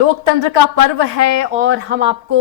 लोकतंत्र का पर्व है और हम आपको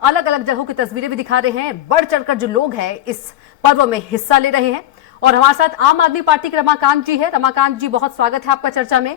अलग अलग जगहों की तस्वीरें भी दिखा रहे हैं। बढ़ चढ़कर जो लोग हैं इस पर्व में हिस्सा ले रहे हैं और हमारे साथ आम आदमी पार्टी के रमाकांत जी है। रमाकांत जी, बहुत स्वागत है आपका चर्चा में।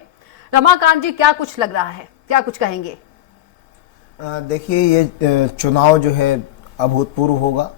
रमाकांत जी, क्या कुछ लग रहा है, क्या कुछ कहेंगे? देखिए, ये चुनाव जो है अभूतपूर्व होगा।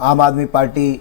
आम आदमी पार्टी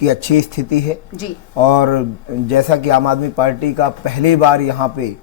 की अच्छी स्थिति है जी। और जैसा कि आम आदमी पार्टी का पहली बार यहाँ पे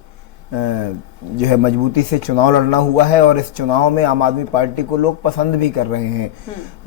जो है मजबूती से चुनाव लड़ना हुआ है और इस चुनाव में आम आदमी पार्टी को लोग पसंद भी कर रहे हैं।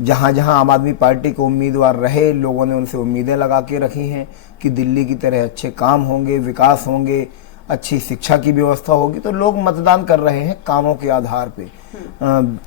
जहाँ जहाँ आम आदमी पार्टी को उम्मीदवार रहे, लोगों ने उनसे उम्मीदें लगा के रखी हैं कि दिल्ली की तरह अच्छे काम होंगे, विकास होंगे, अच्छी शिक्षा की व्यवस्था होगी, तो लोग मतदान कर रहे हैं कामों के आधार पे।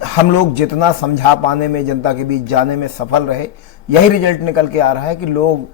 हम लोग जितना समझा पाने में, जनता के बीच जाने में सफल रहे, यही रिजल्ट निकल के आ रहा है कि लोग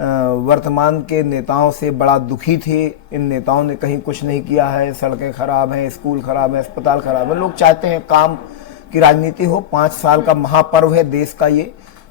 वर्तमान के नेताओं से बड़ा दुखी थे। इन नेताओं ने कहीं कुछ नहीं किया है, सड़कें खराब हैं, स्कूल खराब है, अस्पताल खराब है। लोग चाहते हैं काम की राजनीति हो। 5 साल का महापर्व है देश का ये,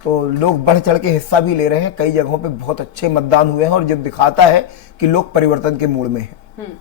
तो लोग बढ़ चढ़ के हिस्सा भी ले रहे हैं। कई जगहों पे बहुत अच्छे मतदान हुए हैं और जो दिखाता है कि लोग परिवर्तन के मूड में हैं।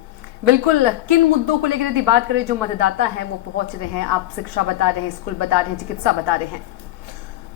बिल्कुल। किन मुद्दों को लेकर यदि बात करें, जो मतदाता हैं वो पहुंच रहे हैं? आप शिक्षा बता रहे हैं, स्कूल बता रहे हैं, चिकित्सा बता रहे हैं।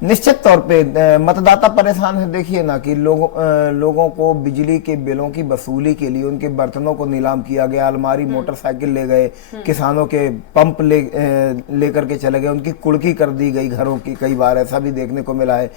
निश्चित तौर पे मतदाता परेशान है। देखिए ना कि लोगों को बिजली के बिलों की वसूली के लिए उनके बर्तनों को नीलाम किया गया, अलमारी मोटरसाइकिल ले गए, किसानों के पंप लेकर के चले गए, उनकी कुड़की कर दी गई घरों की। कई बार ऐसा भी देखने को मिला है।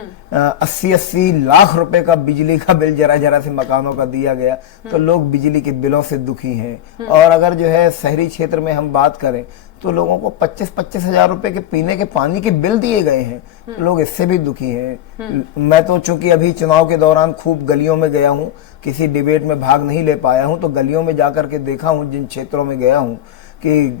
80-80 लाख रुपए का बिजली का बिल जरा जरा से मकानों का दिया गया। तो लोग बिजली के बिलों से दुखी हैं। और अगर जो है शहरी क्षेत्र में हम बात करें तो लोगों को 25-25 हजार रुपए के पीने के पानी के बिल दिए गए हैं। तो लोग इससे भी दुखी हैं। मैं तो चूंकि अभी चुनाव के दौरान खूब गलियों में गया हूं, किसी डिबेट में भाग नहीं ले पाया हूं, तो गलियों में जाकर के देखा हूं, जिन क्षेत्रों में गया हूं, कि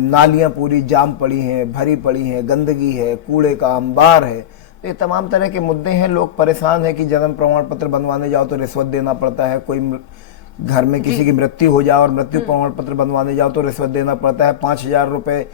नालियां पूरी जाम पड़ी हैं, भरी पड़ी हैं, गंदगी है, कूड़े का अंबार है। तो ये तमाम तरह के मुद्दे हैं। लोग परेशान है कि जन्म प्रमाण पत्र बनवाने जाओ तो रिश्वत देना पड़ता है। कोई घर में किसी की मृत्यु हो जाए और मृत्यु प्रमाण पत्र बनवाने जाओ तो रिश्वत देना पड़ता है। 5,000 रुपए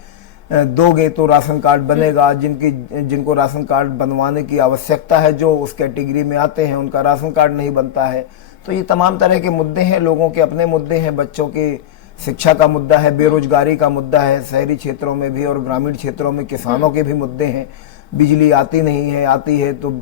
दोगे तो राशन कार्ड बनेगा। जिनको राशन कार्ड बनवाने की आवश्यकता है, जो उस कैटेगरी में आते हैं, उनका राशन कार्ड नहीं बनता है। तो ये तमाम तरह के मुद्दे हैं। लोगों के अपने मुद्दे हैं। बच्चों की शिक्षा का मुद्दा है, बेरोजगारी का मुद्दा है, शहरी क्षेत्रों में भी और ग्रामीण क्षेत्रों में किसानों के भी मुद्दे हैं। बिजली आती नहीं है, आती है तो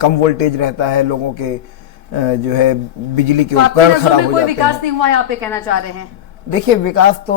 कम वोल्टेज रहता है, लोगों के जो है बिजली के उपकरण खराब हो जाते हैं। कोई विकास नहीं हुआ है, आप ये कहना चाह रहे हैं? देखिए, विकास तो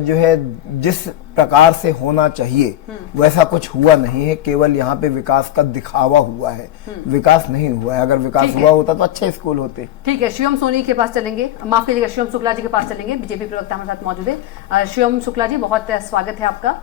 जो है जिस प्रकार से होना चाहिए वैसा कुछ हुआ नहीं है। केवल यहाँ पे विकास का दिखावा हुआ है, विकास नहीं हुआ है। अगर विकास हुआ होता तो अच्छे स्कूल होते। ठीक है, शिवम सोनी के पास चलेंगे, माफ कीजिएगा, शिवम शुक्ला जी के पास चलेंगे। बीजेपी प्रवक्ता हमारे साथ मौजूद है। शिवम शुक्ला जी, बहुत स्वागत है आपका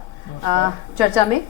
चर्चा में।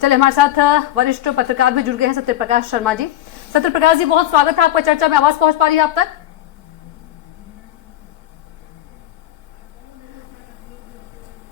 चले, हमारे साथ वरिष्ठ पत्रकार भी जुड़ गए हैं, सत्यप्रकाश शर्मा जी। सत्यप्रकाश जी, बहुत स्वागत है आपका चर्चा में। आवाज पहुंच पा रही है आप तक?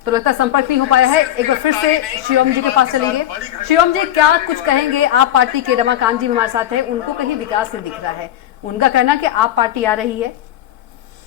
तो लगता है संपर्क नहीं हो पाया है। एक बार फिर से शिवम जी के पास चलेंगे। शिवम जी, क्या कुछ कहेंगे? आप पार्टी के रमाकांत जी हमारे साथ है, उनको कहीं विकास नहीं दिख रहा है। उनका कहना कि आप पार्टी आ रही है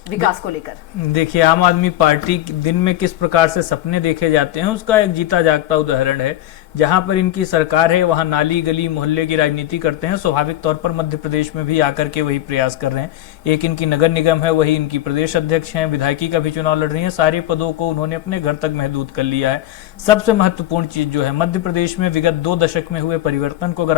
विकास को लेकर। देखिए, आम आदमी पार्टी दिन में किस प्रकार से सपने देखे जाते हैं उसका एक जीता जागता उदाहरण है। जहां पर इनकी सरकार है वहां नाली गली मोहल्ले की राजनीति करते हैं। स्वाभाविक तौर पर मध्य प्रदेश में भी आकर के वही प्रयास कर रहे हैं। एक इनकी नगर निगम है, वही इनकी प्रदेश अध्यक्ष हैं, विधायकी का भी चुनाव लड़ रही है। सारे पदों को उन्होंने अपने घर तक महदूद कर लिया है। सबसे महत्वपूर्ण चीज जो है, मध्य प्रदेश में विगत 2 दशक में हुए परिवर्तन को अगर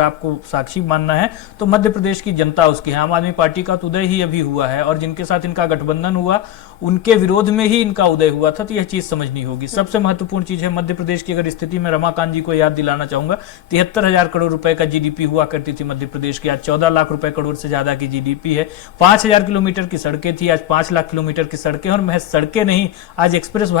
आपको साक्षी मानना है तो मध्य प्रदेश की जनता उसकी है। आम आदमी पार्टी का तो उदय ही अभी हुआ है और जिनके साथ इनका गठबंधन हुआ उनके विरोध में ही इनका उदय हुआ था। तो यह चीज समझनी होगी। सबसे महत्वपूर्ण चीज है मध्य प्रदेश की अगर स्थिति में रमाकांत जी को याद दिलाना चाहूंगा, 73,000 करोड़ रुपए का जीडीपी हुआ करती थी मध्य प्रदेश की। आज 14 लाख रुपए करोड़ से ज्यादा की जीडीपी है। 5,000 किलोमीटर की सड़कें थी, आज 5 लाख किलोमीटर की सड़कें। और महज सड़कें नहीं, आज एक्सप्रेस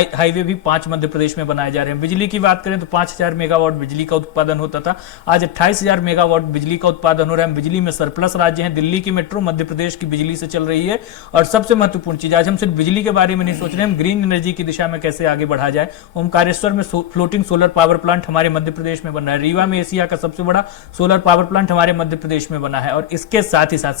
हाईवे भी 5 मध्य प्रदेश में बनाए जा रहे हैं। बिजली की बात करें तो 5,000 मेगावाट बिजली का उत्पादन होता था, आज 28,000 मेगावाट बिजली का उत्पादन हो रहा है। बिजली में सरप्लस राज्य है। दिल्ली की मेट्रो मध्य प्रदेश की बिजली से चल रही है। और सबसे महत्वपूर्ण चीज, आज हम सिर्फ बिजली के बारे में नहीं सोच रहे, हम ग्रीन एनर्जी की दिशा में कैसे आगे बढ़ा जाए। ओमकारेश्वर में फ्लोटिंग सोलर पावर प्लांट हमारे मध्य मध्य प्रदेश में बन रहा है। रीवा में एशिया का सबसे बड़ा सोलर पावर प्लांट हमारे मध्य प्रदेश में बना है। और इसके साथ ही साथ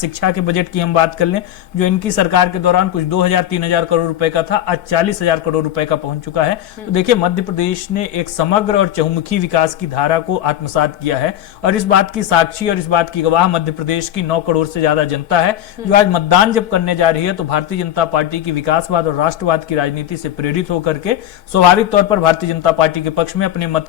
शिक्षा के बजट की हम बात कर लें, जो इनकी सरकार के दौरान कुछ 2000-3000 करोड़ रुपए का था, आज 40,000 करोड़ रुपए का पहुंच चुका है। तो देखिए, मध्य प्रदेश ने एक समग्र और चहुमुखी विकास की धारा को आत्मसात किया है। और इस बात की साक्षी और इस बात की गवाह मध्य प्रदेश की 9 करोड़ से ज्यादा जनता है, जो आज मतदान जब करने जा रही है तो भारतीय जनता पार्टी की विकासवाद और राष्ट्रवाद की राजनीति से प्रेरित होकर के स्वाभाविक तौर पर भारतीय जनता पार्टी के पक्ष में अपने मत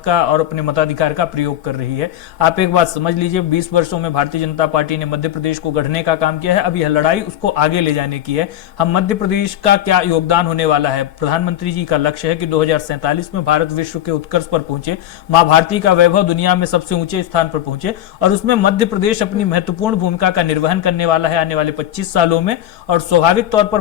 का और अपने मताधिकार का प्रयोग कर रही है। आप एक बात समझ लीजिए, 20 वर्षों में भारतीय जनता पार्टी ने मध्य प्रदेश को गढ़ने का काम किया है। अब यह लड़ाई उसको आगे ले जाने की है। हम मध्य प्रदेश का क्या योगदान होने वाला है, प्रधानमंत्री जी का लक्ष्य है कि 2047 में भारत विश्व के उत्कर्ष पर पहुंचे, मां भारती का वैभव दुनिया में सबसे ऊंचे स्थान पर पहुंचे, और उसमें मध्य प्रदेश अपनी महत्वपूर्ण भूमिका का निर्वहन करने वाला है आने वाले 25 सालों में। और स्वाभाविक तौर पर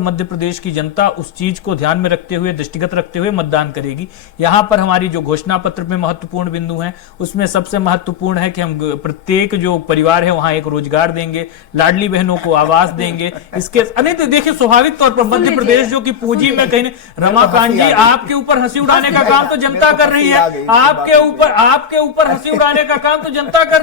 मध्य प्रदेश की जनता उस चीज को ध्यान में रखते हुए, दृष्टिगत रखते हुए मतदान करेगी। यहां पर हमारी जो घोषणा पत्र में महत्वपूर्ण बिंदु हैं, उसमें सबसे महत्वपूर्ण है कि हम प्रत्येक जो परिवार है वहां एक रोजगार देंगे, लाडली बहनों को आवास देंगे। इसके देखिए, स्वाभाविक तौर पर मध्य प्रदेश जो कि पूंजी में कहीं, रमाकांत जी आपके ऊपर हंसी उड़ाने का काम तो जनता कर रही है, आपके ऊपर हंसी उड़ाने का काम तो जनता कर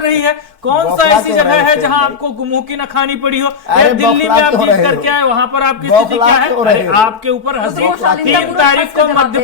रही है। कौन सा ऐसी जगह है जहां आपको मुंह की न खानी पड़ी हो? दिल्ली में आप जीत करके आए, वहां पर आपकी स्थिति क्या है? अरे आपके ऊपर हंसी। 3 तारीख को मध्य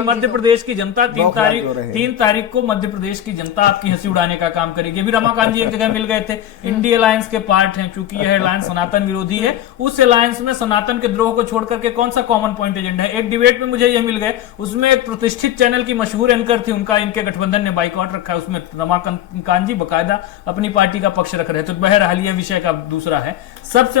प्रदेश की जनता 3 तारीख को मध्य प्रदेश की जनता आपकी हंसी उड़ाने का काम करेगी। अभी रमाकांत जी एक जगह मिल गए थे, इंडिया अलायंस के पार्ट हैं, चूंकि यह अलायंस सनातन विरोधी है, उस अलायंस में सनातन के द्रोह को छोड़ करके कौन सा कॉमन पॉइंट एजेंडा है? एक डिबेट में मुझे यह मिल गए, उसमें एक प्रतिष्ठित चैनल की मशहूर एंकर थी, उनका इनके गठबंधन ने बाइकआउट रखा है, उसमें रमाकांत जी बकायदा अपनी पार्टी का पक्ष रख रहे थे। तो बहरहाल यह विषय का दूसरा है। सबसे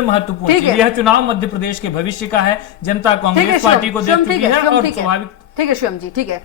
महत्वपूर्ण चीज, यह चुनाव मध्य प्रदेश के भविष्य का है। जनता कांग्रेस पार्टी को देख चुकी है और स्वाभाविक। ठीक है शिवम जी, ठीक है।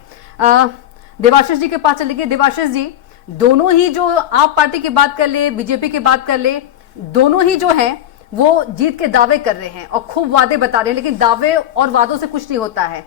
देवाशीष जी के पास चलेंगे। देवाशीष जी, दोनों ही, जो आप पार्टी की बात कर ले, बीजेपी की बात कर ले, दोनों ही जो है वो जीत के दावे कर रहे हैं और खूब वादे बता रहे हैं, लेकिन दावे और वादों से कुछ नहीं होता है।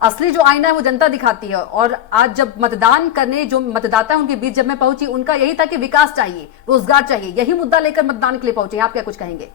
असली जो आईना है वो जनता दिखाती है। और आज जब मतदान करने जो मतदाता उनके बीच जब मैं पहुंची, उनका यही था कि विकास चाहिए, रोजगार चाहिए, यही मुद्दा लेकर मतदान के लिए पहुंचे। आप क्या कुछ कहेंगे?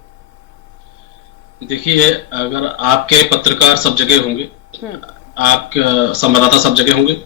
देखिए, अगर आपके पत्रकार सब जगह होंगे, आपके संवाददाता सब जगह होंगे,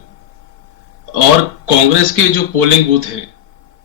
और कांग्रेस के जो पोलिंग बूथ हैं,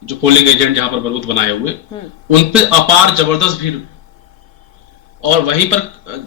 जो पोलिंग एजेंट जहां पर बूथ बनाए हुए, उन पे अपार जबरदस्त भीड़, और वहीं पर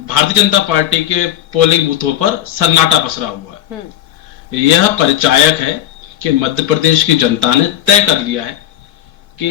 भारतीय जनता पार्टी के पोलिंग बूथों पर सन्नाटा पसरा हुआ है। यह परिचायक है कि मध्य प्रदेश की जनता ने तय कर लिया है कि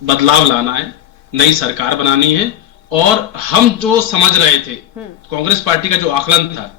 बदलाव लाना है, नई सरकार बनानी है। और हम जो समझ रहे थे, कांग्रेस पार्टी का जो आकलन था,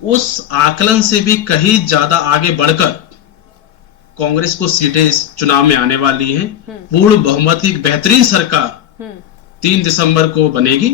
उस आकलन से भी कहीं ज्यादा आगे बढ़कर कांग्रेस को सीटें इस चुनाव में आने वाली हैं। पूर्ण बहुमत, बेहतरीन सरकार 3 दिसंबर को बनेगी।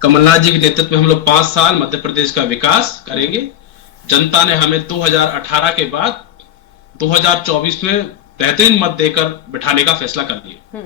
कमलनाथ जी के नेतृत्व में हम लोग 5 साल मध्य प्रदेश का विकास करेंगे। जनता ने हमें 2018 के बाद 2024 में बेहतरीन मत देकर बिठाने का फैसला कर लिया।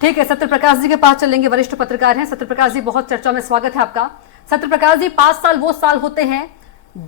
ठीक है, सत्यप्रकाश जी के पास चलेंगे, वरिष्ठ पत्रकार हैं। सत्यप्रकाश जी, बहुत चर्चा में स्वागत है आपका। सत्यप्रकाश जी, 5 साल वो साल होते हैं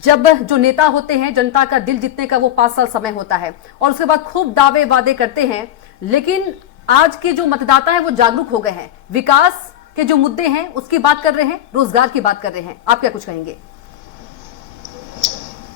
जब जो नेता होते हैं, जनता का दिल जीतने का वो 5 साल समय होता है, और उसके बाद खूब दावे वादे करते हैं। लेकिन आज के जो मतदाता है वो जागरूक हो गए हैं, विकास के जो मुद्दे हैं उसकी बात कर रहे हैं, रोजगार की बात कर रहे हैं। आप क्या कुछ कहेंगे?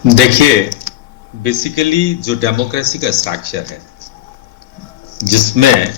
देखिए, बेसिकली जो डेमोक्रेसी का स्ट्रक्चर है, जिसमें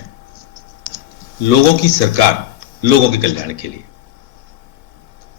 लोगों की सरकार, लोगों के कल्याण के लिए,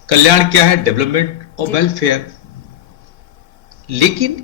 कल्याण क्या है? डेवलपमेंट और वेलफेयर। लेकिन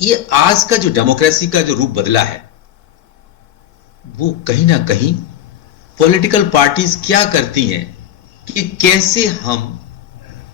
ये आज का जो डेमोक्रेसी का जो रूप बदला है, वो कहीं ना कहीं पॉलिटिकल पार्टीज क्या करती हैं कि कैसे हम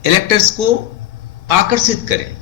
इलेक्टर्स को आकर्षित करें,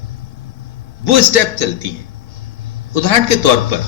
वो स्टेप चलती हैं। उदाहरण के तौर पर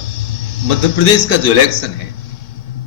मध्य प्रदेश का जो इलेक्शन है,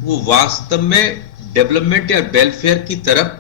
वो वास्तव में डेवलपमेंट या वेलफेयर की तरफ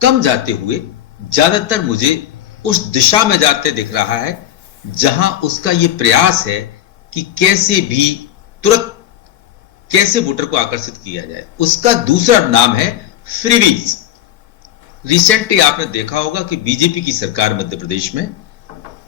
कम जाते हुए ज्यादातर मुझे उस दिशा में जाते दिख रहा है जहां उसका ये प्रयास है कि कैसे भी तुरंत कैसे वोटर को आकर्षित किया जाए। उसका दूसरा नाम है फ्रीवीज। रिसेंटली आपने देखा होगा कि बीजेपी की सरकार मध्य प्रदेश में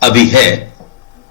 अभी है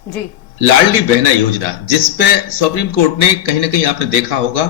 जी, लाडली बहना योजना, जिसपे सुप्रीम कोर्ट ने कहीं ना कहीं आपने देखा होगा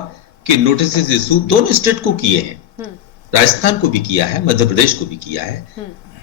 कि नोटिस इशू दोनों स्टेट को किए हैं, राजस्थान को भी किया है, मध्य प्रदेश को भी किया है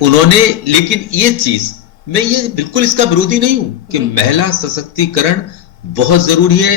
उन्होंने। लेकिन ये चीज, मैं ये बिल्कुल इसका विरोधी नहीं हूं कि महिला सशक्तिकरण बहुत जरूरी है,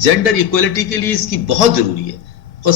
जेंडर इक्वलिटी के लिए इसकी बहुत जरूरी है, और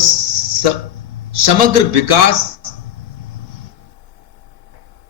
समग्र विकास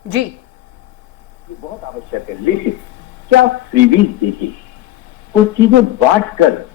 जी ये बहुत आवश्यक है। लेकिन क्या फ्रीबीज देखिए, कुछ चीजें बांट कर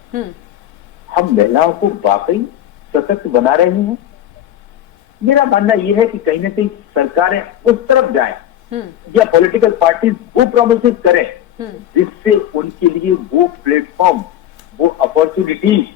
हम महिलाओं को वाकई सशक्त बना रहे हैं? मेरा मानना यह है कि कहीं ना कहीं सरकारें उस तरफ जाएं या पॉलिटिकल पार्टीज वो प्रोमिस करें जिससे उनके लिए वो प्लेटफॉर्म, वो अपॉर्चुनिटीज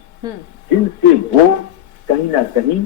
जिनसे वो कहीं ना कहीं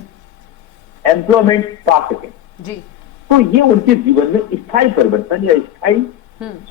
एम्प्लॉयमेंट पा सकें। जी तो ये उनके जीवन में स्थायी परिवर्तन या स्थायी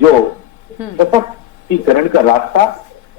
जो सशक्तिकरण का रास्ता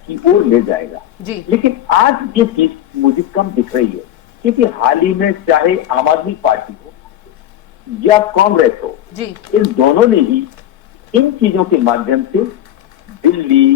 की ओर ले जाएगा। जी लेकिन आज ये चीज मुझे कम दिख रही है, क्योंकि हाल ही में चाहे आम आदमी पार्टी हो या कांग्रेस हो, जी इन दोनों ने ही इन चीजों के माध्यम से दिल्ली,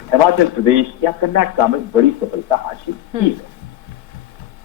हिमाचल प्रदेश या कर्नाटक में बड़ी सफलता हासिल की है।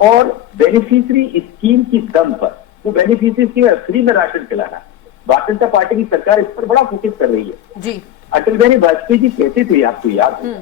और बेनिफिशियरी स्कीम की दम पर, वो बेनिफिशियरी स्कीम फ्री में राशन खिलाना, भारतीय जनता पार्टी की सरकार इस पर बड़ा फोकस कर रही है। जी अटल बिहारी वाजपेयी जी कहते थे, आपको याद है,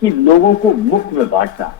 कि लोगों को मुफ्त में बांटना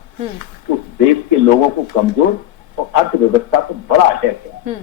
उस देश के लोगों को कमजोर और अर्थव्यवस्था को बड़ा अटैक है।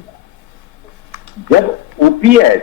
जब ओपीएस,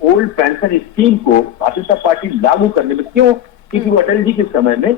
ओल्ड पेंशन स्कीम को भारतीय जनता पार्टी लागू करने में, क्यों? क्योंकि वो अटल जी के समय में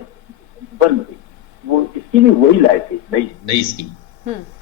बंद थी, वो स्कीम ही वही लाए थे नई स्कीम।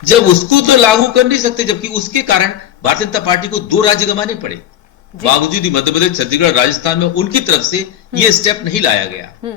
जब उसको तो लागू कर नहीं सकते, जबकि उसके कारण भारतीय जनता पार्टी को 2 राज्य गंवाने पड़े, बावजूद ही मध्य प्रदेश, छत्तीसगढ़, राजस्थान में उनकी तरफ से ये स्टेप नहीं लाया गया।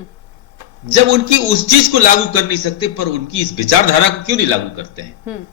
जब उनकी उस चीज को लागू कर नहीं सकते, पर उनकी इस विचारधारा को क्यों नहीं लागू करते हैं?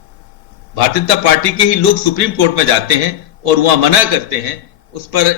भारतीय जनता पार्टी के ही लोग सुप्रीम कोर्ट में जाते हैं और वहां मना करते हैं, उस पर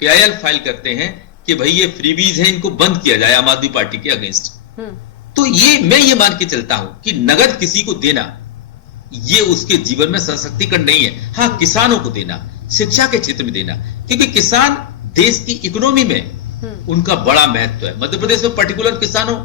पीआईएल फाइल करते हैं कि भाई ये फ्रीबीज है, इनको बंद किया जाए आम आदमी पार्टी के अगेंस्ट। तो ये मैं ये मान के चलता हूं कि नगद किसी को देना ये उसके जीवन में सशक्तिकरण नहीं है। हाँ, किसानों को देना, शिक्षा के क्षेत्र में देना, क्योंकि किसान देश की इकोनॉमी में उनका बड़ा महत्व है। मध्य प्रदेश में पर्टिकुलर किसानों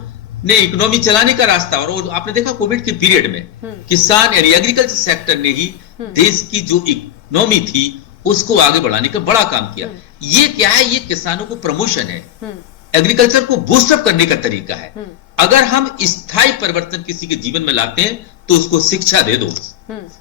ने इकोनॉमी चलाने का रास्ता, और आपने देखा कोविड के पीरियड में किसान यानी एग्रीकल्चर सेक्टर ने ही देश की जो इकोनॉमी थी उसको आगे बढ़ाने का बड़ा काम किया। ये क्या है? ये किसानों को प्रमोशन है, एग्रीकल्चर को बूस्टअप करने का तरीका है। अगर हम स्थायी परिवर्तन किसी के जीवन में लाते हैं तो उसको शिक्षा दे दो।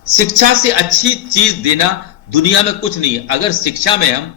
शिक्षा से अच्छी चीज देना दुनिया में कुछ नहीं है। अगर शिक्षा में हम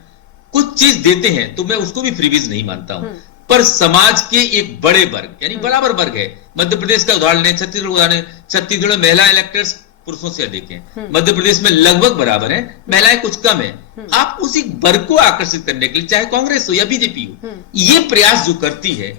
कुछ चीज देते हैं तो मैं उसको भी फ्रीबीज नहीं मानता हूं, पर समाज के एक बड़े वर्ग यानी बराबर वर्ग है, मध्य प्रदेश का उदाहरण है, छत्तीसगढ़ उदाहरण है, छत्तीसगढ़ में महिला इलेक्टर्स पुरुषों से अधिक हैं, मध्य प्रदेश में लगभग बराबर है, महिलाएं कुछ कम है। आप उसी वर्ग को आकर्षित करने के लिए, चाहे कांग्रेस हो या बीजेपी हो, ये प्रयास जो करती है,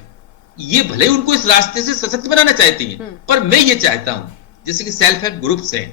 ये भले उनको इस रास्ते से सशक्त बनाना चाहती है, पर मैं ये चाहता हूं जैसे कि सेल्फ हेल्प ग्रुप्स हैं,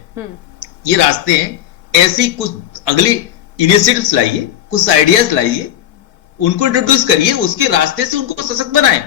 ये रास्ते हैं, ऐसी कुछ अगली इनिशिएटिव्स लाइए, कुछ आइडियाज लाइए, उनको इंट्रोड्यूस करिए, उसके रास्ते से उनको सशक्त बनाएं,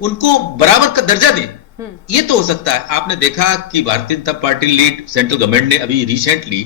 उनको बराबर का दर्जा दें। ये तो हो सकता है। आपने देखा कि Bharatiya Janata party lead central government ने अभी रिसेंटली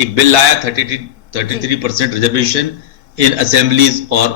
एक बिल लाया 33% रिजर्वेशन इन असेंबलीज और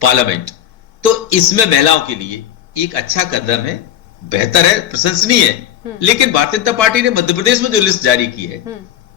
पार्लियामेंट। तो इसमें महिलाओं के लिए एक अच्छा कदम है, बेहतर है, प्रशंसनीय है। लेकिन भारतीय जनता पार्टी ने मध्य प्रदेश में जो लिस्ट जारी की है,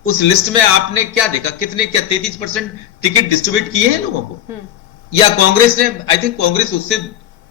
उस लिस्ट में आपने क्या देखा? कितने, क्या 33% टिकट डिस्ट्रीब्यूट किए हैं लोगों को? या कांग्रेस ने, आई थिंक कांग्रेस उससे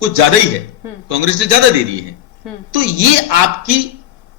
कुछ ज्यादा ही है, कांग्रेस ने ज्यादा दे दिए हैं। तो ये आपकी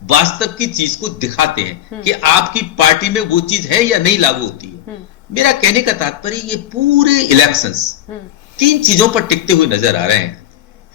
वास्तव की चीज को दिखाते हैं कि आपकी पार्टी में वो चीज है या नहीं लागू होती है। मेरा कहने का तात्पर्य ये पूरे इलेक्शंस 3 चीजों पर टिकते हुए नजर आ रहे हैं,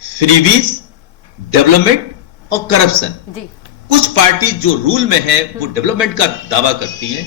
फ्रीबीज, डेवलपमेंट और करप्शन। कुछ पार्टी जो रूल में है वो डेवलपमेंट का दावा करती हैं,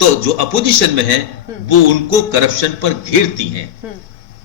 तो जो अपोजिशन में है वो उनको करप्शन पर घेरती हैं,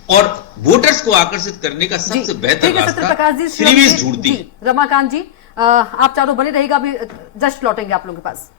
और वोटर्स को आकर्षित करने का सबसे बेहतर रास्ता फ्रीबीज ढूंढती है। रमाकांत जी, आप चारों बने रहेगा, अभी जस्ट लौटेंगे आप लोगों के पास।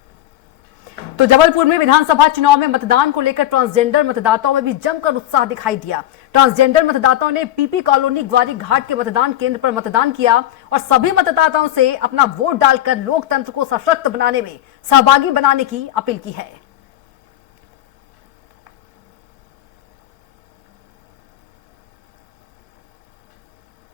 तो जबलपुर में विधानसभा चुनाव में मतदान को लेकर ट्रांसजेंडर मतदाताओं में भी जमकर उत्साह दिखाई दिया। ट्रांसजेंडर मतदाताओं ने पीपी कॉलोनी ग्वारी घाट के मतदान केंद्र पर मतदान किया और सभी मतदाताओं से अपना वोट डालकर लोकतंत्र को सशक्त बनाने में सहभागी बनाने की अपील की है।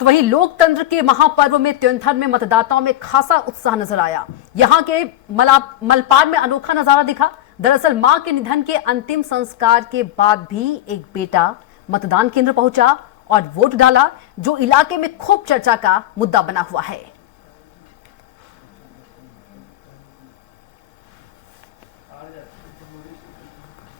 तो तो वहीं लोकतंत्र के महापर्व में त्योंथर में मतदाताओं में खासा उत्साह नजर आया। यहां के मलपार में अनोखा नजारा दिखा। दरअसल मां के निधन के अंतिम संस्कार के बाद भी एक बेटा मतदान केंद्र पहुंचा और वोट डाला, जो इलाके में खूब चर्चा का मुद्दा बना हुआ है।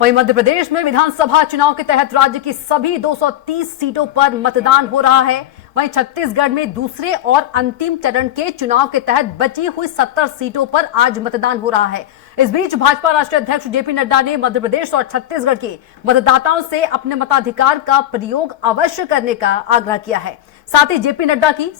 वहीं मध्य प्रदेश में विधानसभा चुनाव के तहत राज्य की सभी 230 सीटों पर मतदान हो रहा है। वहीं छत्तीसगढ़ में दूसरे और अंतिम चरण के चुनाव के तहत बची हुई 70 सीटों पर आज मतदान हो रहा है। इस बीच भाजपा राष्ट्रीय अध्यक्ष जेपी नड्डा ने मध्य प्रदेश और छत्तीसगढ़ के मतदाताओं से अपने मताधिकार का प्रयोग अवश्य करने का आग्रह किया है। साथ ही जेपी नड्डा की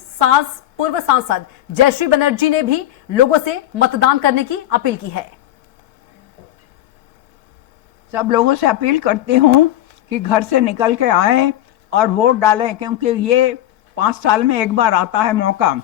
पूर्व सांसद जयश्री बनर्जी ने भी लोगों से मतदान करने की अपील की है। सब लोगों से अपील करती हूँ कि घर से निकल के आएं और वोट डालें, क्योंकि ये 5 साल में एक बार आता है मौका,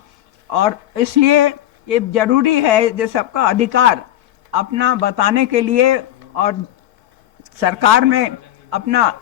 और इसलिए ये जरूरी है जो सबका अधिकार अपना बताने के लिए और सरकार में अपना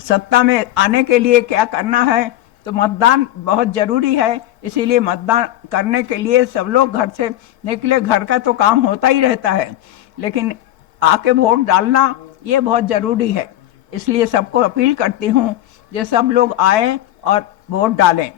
सत्ता में आने के लिए क्या करना है, तो मतदान बहुत जरूरी है। इसीलिए मतदान करने के लिए सब लोग घर से निकले। घर का तो काम होता ही रहता है, लेकिन आके वोट डालना ये बहुत जरूरी है। इसलिए सबको अपील करती हूँ कि सब लोग आए और वोट डालें।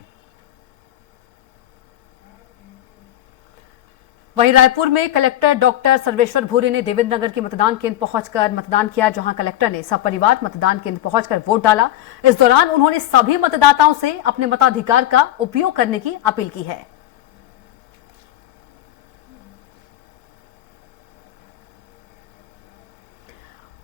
वहीं रायपुर में कलेक्टर डॉक्टर सर्वेश्वर भूरे ने देवेंद्र नगर के मतदान केंद्र पहुंचकर मतदान किया, जहां कलेक्टर ने सपरिवार मतदान केंद्र पहुंचकर वोट डाला। इस दौरान उन्होंने सभी मतदाताओं से अपने मताधिकार का उपयोग करने की अपील की है।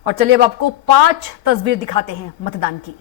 और चलिए अब आपको 5 तस्वीर दिखाते हैं मतदान की।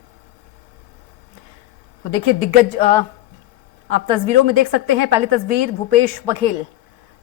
तो देखिए दिग्गज आप तस्वीरों में देख सकते हैं। पहली तस्वीर भूपेश बघेल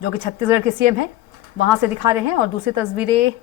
जो कि छत्तीसगढ़ के सीएम हैं, वहां से दिखा रहे हैं, और दूसरी तस्वीरें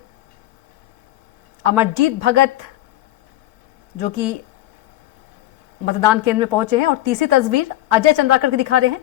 अमरजीत भगत जो कि मतदान केंद्र में पहुंचे हैं, और तीसरी तस्वीर अजय चंद्राकर की दिखा रहे हैं,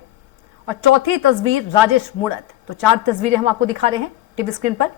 और चौथी तस्वीर राजेश मुड़त। तो 4 तस्वीरें हम आपको दिखा रहे हैं टीवी स्क्रीन पर।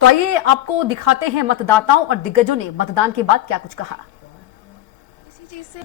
तो आइए आपको दिखाते हैं मतदाताओं और दिग्गजों ने मतदान के बाद क्या कुछ कहा। इसी चीज से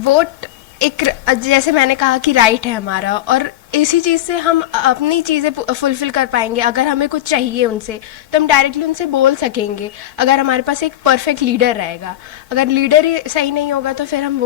वोट एक, जैसे मैंने कहा कि राइट है हमारा, और इसी चीज़ से हम अपनी चीज़ें फुलफिल कर पाएंगे। अगर हमें कुछ चाहिए उनसे तो हम डायरेक्टली उनसे बोल सकेंगे, अगर हमारे पास एक परफेक्ट लीडर रहेगा। अगर लीडर ही सही नहीं होगा तो फिर हम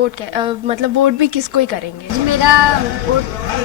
मतलब वोट भी किसको ही करेंगे। मेरा वोट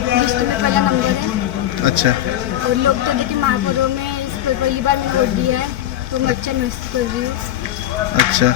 लिस्ट में पहला नंबर है। अच्छा। और लोकतंत्र के महापर्व में इस पर पहली बार मैंने वोट दिया है, तो मैं अच्छा महसूस कर रही हूँ। अच्छा।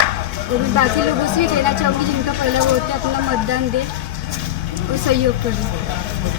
और मैं बाकी लोगों से भी कहना चाहूँगी जिनका पहला वोट है अपना मतदान दे और सहयोग करें।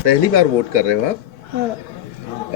पहली बार वोट कर रहे हो आप? हाँ।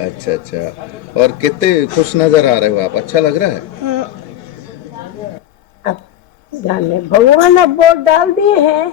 अच्छा अच्छा। और कितने खुश नजर आ रहे हो आप? अच्छा लग रहा है? हाँ। जाने भगवान अब वोट डाल दिए हैं।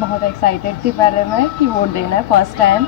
बहुत एक्साइटेड थी पहले मैं कि वोट देना है फर्स्ट टाइम,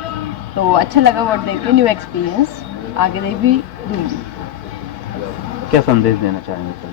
तो अच्छा लगा वोट देके, न्यू एक्सपीरियंस, आगे भी दूंगी। क्या संदेश देना चाहेंगे सर?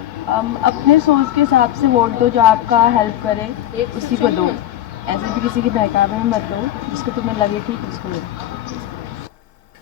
अपने सोच के हिसाब से वोट दो, जो आपका हेल्प करे उसी को दो, ऐसे भी किसी के बहकावे में मत दो, जिसको तुम्हें लगे ठीक उसको दो।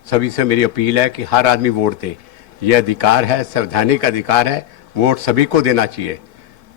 सभी से मेरी अपील है कि हर आदमी वोट दे, ये अधिकार है, संवैधानिक अधिकार है, वोट सभी को देना चाहिए।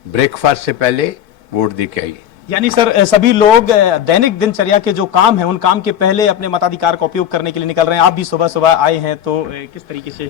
ब्रेकफास्ट से पहले वोट दे के आइए। यानी सर सभी लोग दैनिक दिनचर्या के जो काम है उन काम के पहले अपने मताधिकार का उपयोग करने के लिए निकल रहे हैं। आप भी सुबह सुबह आए हैं, तो किस तरीके से?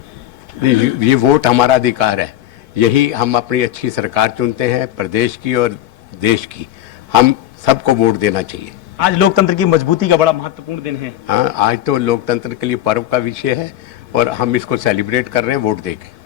ये वोट हमारा अधिकार है, यही हम अपनी अच्छी सरकार चुनते हैं, प्रदेश की और देश की। हम सबको वोट देना चाहिए। आज लोकतंत्र की मजबूती का बड़ा महत्वपूर्ण दिन है। हाँ, आज तो लोकतंत्र के लिए पर्व का विषय है और हम इसको सेलिब्रेट कर रहे हैं वोट देके।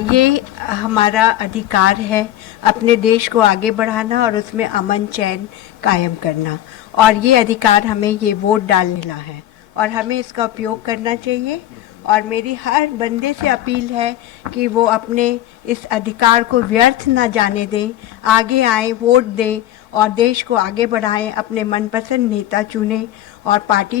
ये हमारा अधिकार है अपने देश को आगे बढ़ाना और उसमें अमन चैन कायम करना, और ये अधिकार हमें ये वोट डालने मिला है और हमें इसका उपयोग करना चाहिए। और मेरी हर बंदे से अपील है कि वो अपने इस अधिकार को व्यर्थ ना जाने दें, आगे आए, वोट दें और देश को आगे बढ़ाएं, अपने मनपसंद नेता चुने और पार्टी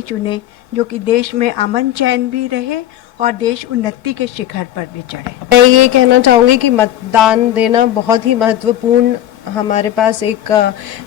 चुने जो कि देश में अमन चैन भी रहे और देश उन्नति के शिखर पर भी चढ़े। मैं ये कहना चाहूँगी कि मतदान देना बहुत ही महत्वपूर्ण, हमारे पास एक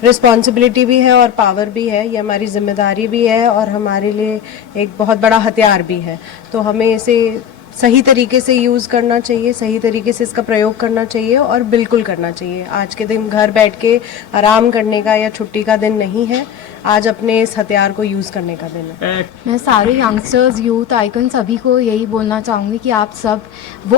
रिस्पॉन्सिबिलिटी भी है और पावर भी है, ये हमारी जिम्मेदारी भी है और हमारे लिए एक बहुत बड़ा हथियार भी है। तो हमें इसे सही तरीके से यूज़ करना चाहिए, सही तरीके से इसका प्रयोग करना चाहिए और बिल्कुल करना चाहिए। आज के दिन घर बैठ के आराम करने का या छुट्टी का दिन नहीं है, आज अपने इस हथियार को यूज़ करने का दिन है। मैं सारे यंगस्टर्स, यूथ, आइकन सभी को यही बोलना चाहूँगी कि आप सब वो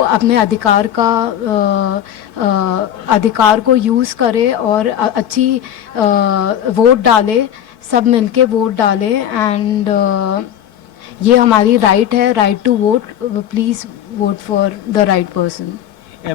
अपने अधिकार को यूज़ करें और अच्छी वोट डालें, सब मिलके वोट डालें एंड ये हमारी राइट है, right to vote. Please vote for the right person.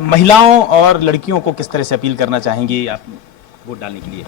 महिलाओं और लड़कियों को किस तरह से अपील करना चाहेंगी आप वोट डालने के लिए?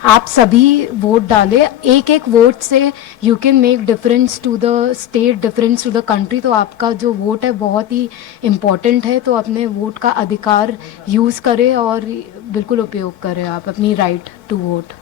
आप सभी वोट डालें, एक एक वोट से you can make difference to the state, difference to the country. तो आपका जो वोट है बहुत ही इम्पॉर्टेंट है, तो अपने वोट का अधिकार यूज़ करें और बिल्कुल उपयोग करें आप अपनी राइट टू वोट।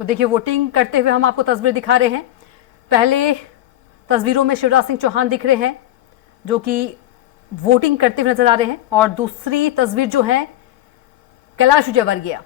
तो देखिए, वोटिंग करते हुए हम आपको तस्वीर दिखा रहे हैं। पहले तस्वीरों में शिवराज सिंह चौहान दिख रहे हैं जो कि वोटिंग करते हुए नजर आ रहे हैं, और दूसरी तस्वीर जो है कैलाश विजयवर्गीय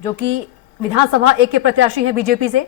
जो कि विधानसभा 1 के प्रत्याशी हैं बीजेपी से,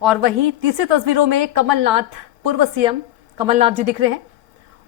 और वहीं तीसरी तस्वीरों में कमलनाथ, पूर्व सीएम कमलनाथ जी दिख रहे हैं,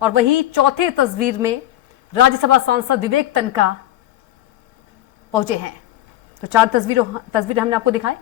और वहीं चौथे तस्वीर में राज्यसभा सांसद विवेक तन्खा पहुंचे हैं। तो 4 तस्वीरें हमने आपको दिखाई,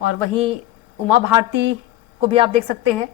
और वहीं उमा भारती को भी आप देख सकते हैं,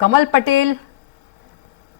कमल पटेल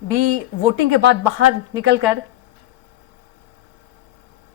भी वोटिंग के बाद बाहर निकलकर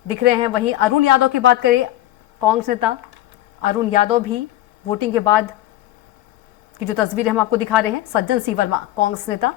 दिख रहे हैं। वहीं अरुण यादव की बात करें, कांग्रेस नेता अरुण यादव भी वोटिंग के बाद की जो तस्वीरें हम आपको दिखा रहे हैं, सज्जन सिंह वर्मा कांग्रेस नेता।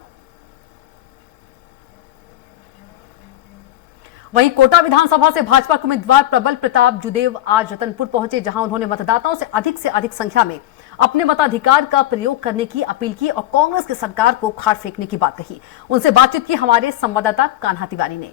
वहीं कोटा विधानसभा से भाजपा के उम्मीदवार प्रबल प्रताप जुदेव आज रतनपुर पहुंचे, जहां उन्होंने मतदाताओं से अधिक संख्या में अपने मताधिकार का प्रयोग करने की अपील की और कांग्रेस की सरकार को खाट फेंकने की बात कही। उनसे बातचीत की हमारे संवाददाता कान्हा तिवारी ने।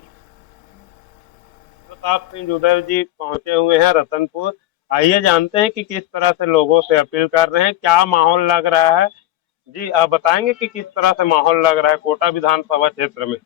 प्रताप सिंह जुदेव जी पहुंचे हुए हैं रतनपुर। आइए जानते हैं कि किस तरह से लोगों से अपील कर रहे हैं, क्या माहौल लग रहा है। जी, आप बताएंगे कि किस तरह से माहौल लग रहा है कोटा विधानसभा क्षेत्र में?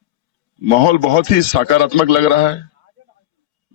माहौल बहुत ही सकारात्मक लग रहा है।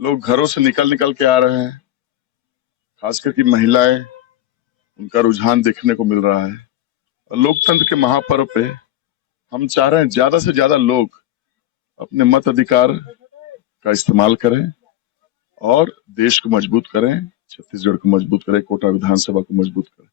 लोग घरों से निकल के आ रहे हैं, खासकर की महिलाएं, उनका रुझान देखने को मिल रहा है। और लोकतंत्र के महापर्व पे हम चाह रहे हैं ज्यादा से ज्यादा लोग अपने मत अधिकार का इस्तेमाल करें और देश को मजबूत करें, छत्तीसगढ़ को मजबूत करें, कोटा विधानसभा को मजबूत करें।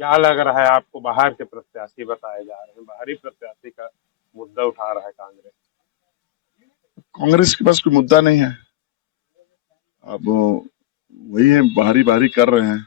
क्या लग रहा है आपको? बाहर के प्रत्याशी बताए जा रहे हैं, बाहरी प्रत्याशी का मुद्दा उठा रहा है कांग्रेस के पास कोई मुद्दा नहीं है। अब वही है, बाहरी कर रहे हैं।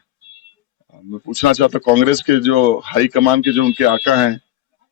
मैं पूछना चाहता हूं, कांग्रेस के जो हाई कमान के जो उनके आका हैं,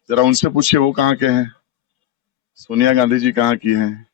जरा उनसे पूछिए वो कहाँ के हैं। सोनिया गांधी जी कहाँ की हैं,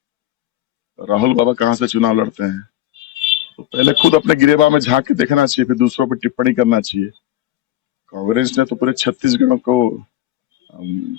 राहुल बाबा कहाँ से चुनाव लड़ते हैं। तो पहले खुद अपने गिरेबान में झांक के देखना चाहिए, फिर दूसरों पर टिप्पणी करना चाहिए। कांग्रेस ने तो पूरे छत्तीसगढ़ को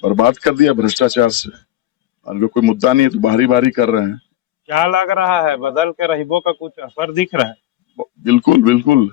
बर्बाद कर दिया भ्रष्टाचार से। उनको कोई मुद्दा नहीं है तो बाहरी कर रहे हैं। क्या लग रहा है, बदल के रहीबों का कुछ असर दिख रहा है? बिल्कुल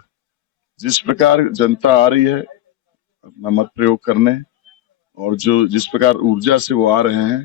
जिस प्रकार जनता आ रही है अपना मत प्रयोग करने, और जिस प्रकार ऊर्जा से वो आ रहे हैं,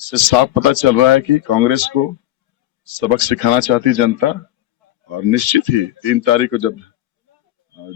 इससे साफ पता चल रहा है कि कांग्रेस को सबक सिखाना चाहती जनता। और निश्चित ही 3 तारीख को जब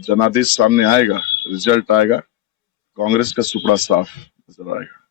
जनादेश सामने आएगा, रिजल्ट आएगा, कांग्रेस का सुपड़ा साफ नजर आएगा।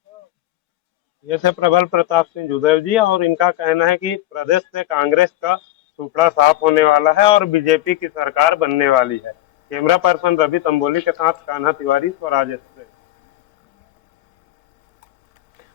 ये थे प्रबल प्रताप सिंह जुदेव जी, और इनका कहना है कि प्रदेश से कांग्रेस का सुपड़ा साफ होने वाला है और बीजेपी की सरकार बनने वाली है। कैमरा पर्सन रवि तंबोली के साथ कान्हा तिवारी, स्वराज एक्सप्रेस।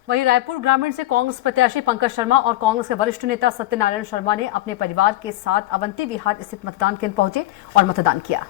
वहीं रायपुर ग्रामीण से कांग्रेस प्रत्याशी पंकज शर्मा और कांग्रेस के वरिष्ठ नेता सत्यनारायण शर्मा ने अपने परिवार के साथ अवंती विहार स्थित मतदान केंद्र पहुंचे और मतदान किया।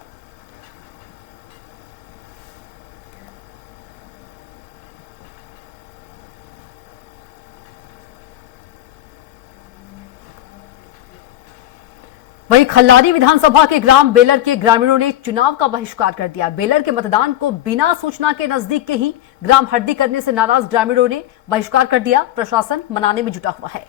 वहीं खल्लारी विधानसभा के ग्राम बेलर के ग्रामीणों ने चुनाव का बहिष्कार कर दिया। बेलर के मतदान को बिना सूचना के नजदीक के ही ग्राम हड्डी करने से नाराज ग्रामीणों ने बहिष्कार कर दिया। प्रशासन मनाने में जुटा हुआ है।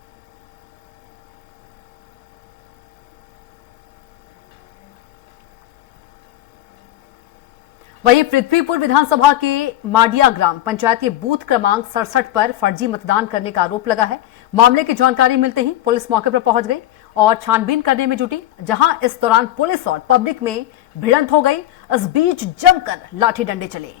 वहीं पृथ्वीपुर विधानसभा के माडिया ग्राम पंचायत के बूथ क्रमांक 67 पर फर्जी मतदान करने का आरोप लगा है। मामले की जानकारी मिलते ही पुलिस मौके पर पहुंच गई और छानबीन करने में जुटी, जहां इस दौरान पुलिस और पब्लिक में भिड़ंत हो गई। इस बीच जमकर लाठी डंडे चले।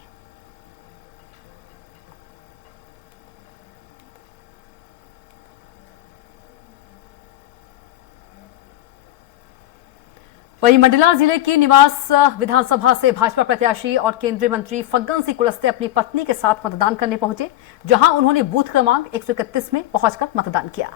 वहीं मंडला जिले की निवास विधानसभा से भाजपा प्रत्याशी और केंद्रीय मंत्री फग्गन सिंह कुलस्ते अपनी पत्नी के साथ मतदान करने पहुंचे, जहां उन्होंने बूथ क्रमांक 131 में पहुंचकर मतदान किया।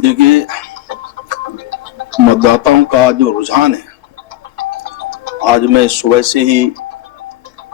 देखिए, मतदाताओं का जो रुझान है, आज मैं सुबह से ही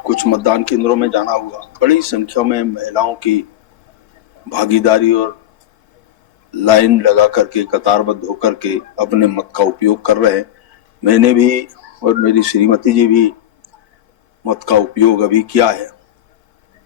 कुछ मतदान केंद्रों में जाना हुआ, बड़ी संख्या में महिलाओं की भागीदारी और लाइन लगा करके कतारबद्ध होकर के अपने मत का उपयोग कर रहे हैं। मैंने भी और मेरी श्रीमती जी भी मत का उपयोग अभी किया है।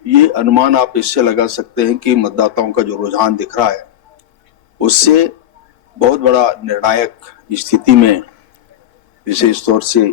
ये अनुमान आप इससे लगा सकते हैं कि मतदाताओं का जो रुझान दिख रहा है, उससे बहुत बड़ा निर्णायक स्थिति में, विशेष तौर से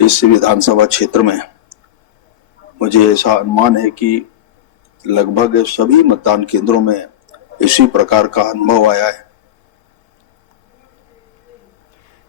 इस विधानसभा क्षेत्र में, मुझे ऐसा अनुमान है कि लगभग सभी मतदान केंद्रों में इसी प्रकार का अनुभव आया है।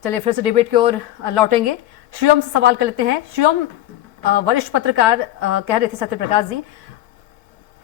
चलिए फिर से डिबेट की ओर लौटेंगे। शिवम से सवाल कर लेते हैं। शिवम, वरिष्ठ पत्रकार कह रहे थे सत्यप्रकाश जी,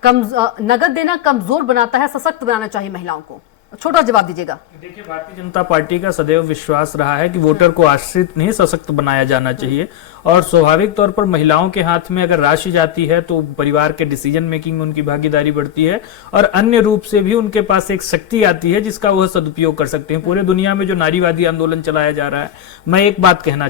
नगद देना कमजोर बनाता है, सशक्त बनाना चाहिए महिलाओं को। छोटा जवाब दीजिएगा। देखिए, भारतीय जनता पार्टी का सदैव विश्वास रहा है कि वोटर को आश्रित नहीं सशक्त बनाया जाना चाहिए, और स्वाभाविक तौर पर महिलाओं के हाथ में अगर राशि जाती है तो परिवार के डिसीजन मेकिंग में उनकी भागीदारी बढ़ती है, और अन्य रूप से भी उनके पास एक शक्ति आती है जिसका वह सदुपयोग कर सकते हैं। पूरे दुनिया में जो नारीवादी आंदोलन चलाया जा रहा है, मैं एक बात कहना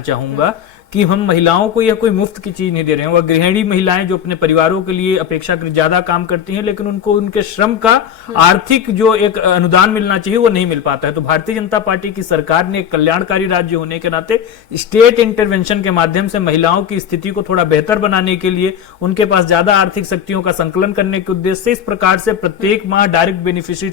चाहूंगा कि हम महिलाओं को यह कोई मुफ्त की चीज नहीं दे रहे हैं। वह गृहिणी महिलाएं जो अपने परिवारों के लिए अपेक्षाकृत ज्यादा काम करती हैं, लेकिन उनको उनके श्रम का आर्थिक जो एक अनुदान मिलना चाहिए वो नहीं मिल पाता है। तो भारतीय जनता पार्टी की सरकार ने एक कल्याणकारी राज्य होने के नाते स्टेट इंटरवेंशन के माध्यम से महिलाओं की स्थिति को थोड़ा बेहतर बनाने के लिए, उनके पास ज्यादा आर्थिक शक्तियों का संकलन करने के उद्देश्य से इस प्रकार से प्रत्येक माह डायरेक्ट बेनिफिशियरी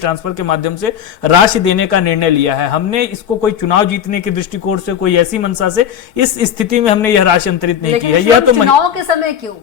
ट्रांसफर के माध्यम से राशि देने का निर्णय लिया है। हमने इसको कोई चुनाव जीतने के दृष्टिकोण से, कोई ऐसी मंशा से इस स्थिति में हमने यह राशि अंतरित नहीं की है। यह तो चुनाव के समय क्यों?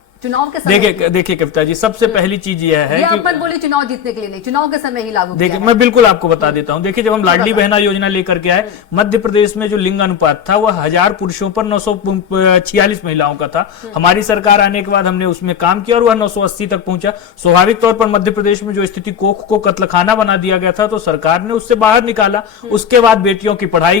चुनाव के समय देखिए कविता जी, सबसे पहली चीज यह है कि अपन बोले चुनाव जीतने के लिए नहीं, चुनाव के समय ही लागू। देखिए, मैं बिल्कुल आपको बता देता हूं। देखिए, जब हम लाडली बहना योजना लेकर के आए, मध्य प्रदेश में जो लिंग अनुपात था वह 1000 पुरुषों पर 946 महिलाओं का था। हमारी सरकार आने के बाद हमने उसमें काम किया और वह 980 तक पहुंचा। स्वाभाविक तौर पर मध्य प्रदेश में जो स्थिति कोख को कत्लखाना बना दिया गया था, तो सरकार ने उससे बाहर निकाला। उसके बाद बेटियों की पढ़ाई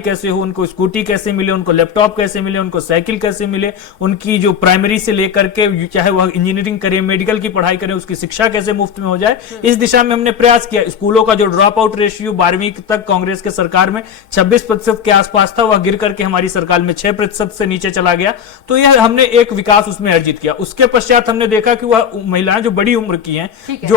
कैसे हो, उनको स्कूटी कैसे मिले, उनको लैपटॉप कैसे मिले, उनको साइकिल कैसे मिले, उनकी जो प्राइमरी से लेकर के चाहे वह इंजीनियरिंग करें, मेडिकल की पढ़ाई करें, उसकी शिक्षा कैसे मुफ्त में हो जाए, इस दिशा में हमने प्रयास किया। स्कूलों का जो ड्रॉप आउट रेशियो 12वीं तक कांग्रेस के सरकार में 26% के आसपास था, वह गिर करके हमारी सरकार में 6% से नीचे चला गया। तो यह हमने एक विकास उसमें अर्जित किया। उसके पश्चात हमने देखा कि वह महिलाएं जो बड़ी उम्र की हैं, जो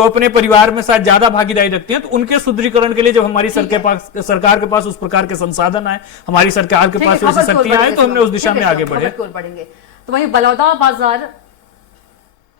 अपने परिवार में साथ ज्यादा भागीदारी रखती हैं, तो उनके सुदृढ़ीकरण के लिए जब हमारी सरकार के पास उस प्रकार के संसाधन आए, हमारी सरकार के पास वैसी शक्तियां आए, तो हमने उस दिशा में आगे बढ़े। तो वहीं बलौदा बाजार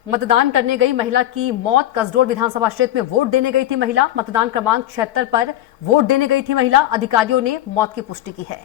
मतदान करने गई महिला की मौत। कसडोल विधानसभा क्षेत्र में वोट देने गई थी महिला। मतदान क्रमांक 76 पर वोट देने गई थी महिला। अधिकारियों ने मौत की पुष्टि की है।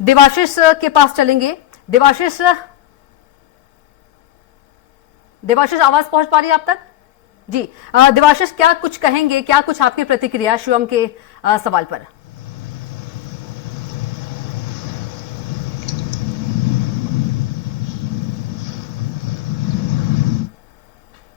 देवाशीष के पास चलेंगे। देवाशीष, आवाज पहुंच पा रही है आप तक? जी देवाशीष, क्या कुछ कहेंगे, क्या कुछ आपकी प्रतिक्रिया शिवम के सवाल पर?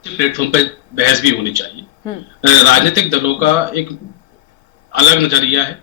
प्लेटफॉर्म पे बहस भी होनी चाहिए। राजनीतिक दलों का एक अलग नजरिया है,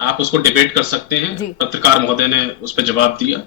आप उसको डिबेट कर सकते हैं। पत्रकार महोदय ने उस पर जवाब दिया,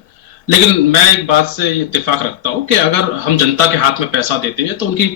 लेकिन मैं एक बात से इत्तेफाक रखता हूं कि अगर हम जनता के हाथ में पैसा देते हैं तो उनकी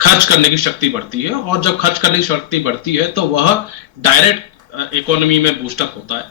खर्च करने की शक्ति बढ़ती है, और जब खर्च करने की शक्ति बढ़ती है तो वह डायरेक्ट इकोनॉमी में बूस्टअप होता है।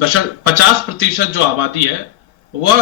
50% जो आबादी है वह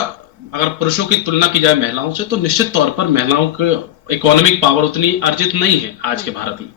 अगर पुरुषों की तुलना की जाए महिलाओं से, तो निश्चित तौर पर महिलाओं की इकोनॉमिक पावर उतनी अर्जित नहीं है आज के भारत में।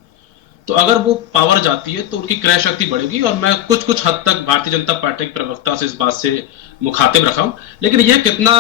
तो अगर वो पावर जाती है तो उनकी क्रय शक्ति बढ़ेगी। और मैं कुछ हद तक भारतीय जनता पार्टी के प्रवक्ता से इस बात से मुखातिब रखा हूं, लेकिन यह कितना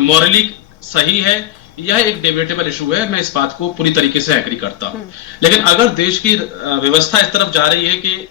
मॉरली सही है यह एक डिबेटेबल इशू है। मैं इस बात को पूरी तरीके से एग्री करता हूं। लेकिन अगर देश की व्यवस्था इस तरफ जा रही है कि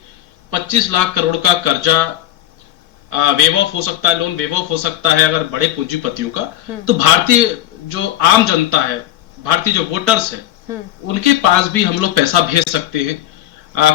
25 लाख करोड़ का कर्जा वेव ऑफ हो सकता है, लोन वेव ऑफ हो सकता है अगर बड़े पूंजीपतियों का, तो भारतीय जो आम जनता है, भारतीय जो वोटर्स है, उनके पास भी हम लोग पैसा भेज सकते हैं।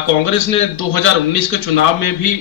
कांग्रेस ने 2019 के चुनाव में भी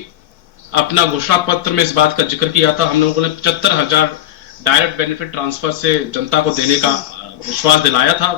अपना घोषणा पत्र में इस बात का जिक्र किया था। हम लोगों ने 75,000 डायरेक्ट बेनिफिट ट्रांसफर से जनता को देने का विश्वास दिलाया था,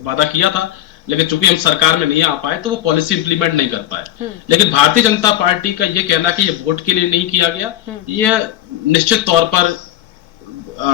वादा किया था। लेकिन चूंकि हम सरकार में नहीं आ पाए तो वो पॉलिसी इंप्लीमेंट नहीं कर पाए। लेकिन भारतीय जनता पार्टी का ये कहना कि ये वोट के लिए नहीं किया गया, ये निश्चित तौर पर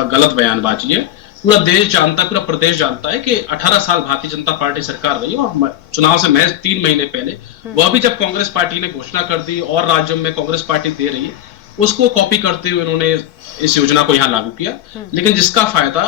गलत बयानबाजी है। पूरा देश जानता है, पूरा प्रदेश जानता है कि 18 साल भारतीय जनता पार्टी सरकार रही और चुनाव से महज 3 महीने पहले, वह भी जब कांग्रेस पार्टी ने घोषणा कर दी और राज्यों में कांग्रेस पार्टी दे रही है, उसको कॉपी करते हुए उन्होंने इस योजना को यहां लागू किया। लेकिन जिसका फायदा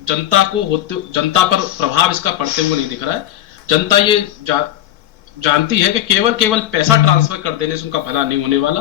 जनता पर प्रभाव इसका पड़ते हुए नहीं दिख रहा है। जनता ये जानती है कि केवल पैसा ट्रांसफर कर देने से उनका भला नहीं होने वाला।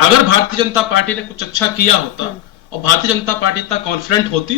अगर भारतीय जनता पार्टी ने कुछ अच्छा किया होता और भारतीय जनता पार्टी इतना कॉन्फिडेंट होती,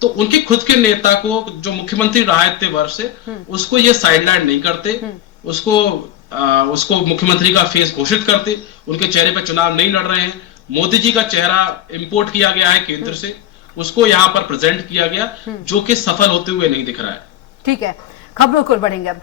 तो उनके खुद के नेता को, जो मुख्यमंत्री रहा है इतने वर्ष से, उसको ये साइडलाइन नहीं करते, उसको मुख्यमंत्री का फेस घोषित करते। उनके चेहरे पर चुनाव नहीं लड़ रहे हैं। मोदी जी का चेहरा इंपोर्ट किया गया है केंद्र से, उसको यहां पर प्रेजेंट किया गया, जो कि सफल होते हुए नहीं दिख रहा है। ठीक है, खबरों को बढ़ेंगे अब।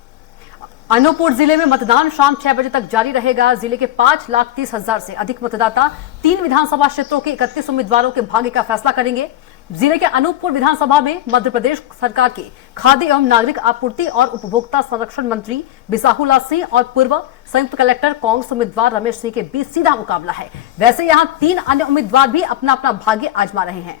अनूपपुर जिले में मतदान शाम 6 बजे तक जारी रहेगा। जिले के 5,30,000 से अधिक मतदाता 3 विधानसभा क्षेत्रों के 31 उम्मीदवारों के भाग्य का फैसला करेंगे। जिले के अनूपपुर विधानसभा में मध्य प्रदेश सरकार के खाद्य एवं नागरिक आपूर्ति और उपभोक्ता संरक्षण मंत्री बिसाहुलाल सिंह और पूर्व संयुक्त कलेक्टर कांग्रेस उम्मीदवार रमेश सिंह के बीच सीधा मुकाबला है। वैसे यहां 3 अन्य उम्मीदवार भी अपना अपना भाग्य आजमा रहे हैं।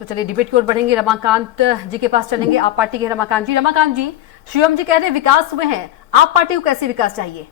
तो चलिए डिबेट की ओर बढ़ेंगे। रमाकांत जी के पास चलेंगे, आप पार्टी के रमाकांत जी। रमाकांत जी, शिवम जी कह रहे विकास हुए हैं, आप पार्टी को कैसे विकास चाहिए?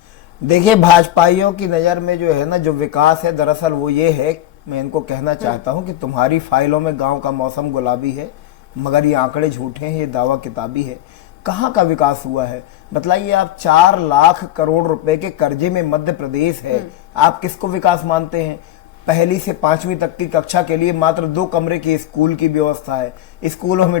देखिए, भाजपाइयों की नजर में जो है ना, जो विकास है दरअसल वो ये है, मैं इनको कहना चाहता हूं कि तुम्हारी फाइलों में गांव का मौसम गुलाबी है, मगर ये आंकड़े झूठे हैं, ये दावा किताबी है। कहां का विकास हुआ है बताइए आप? 4 लाख करोड़ रुपए के कर्जे में मध्य प्रदेश है, आप किसको विकास मानते हैं? 1ली से 5वीं तक की कक्षा के लिए मात्र 2 कमरे के स्कूल की व्यवस्था है, स्कूलों में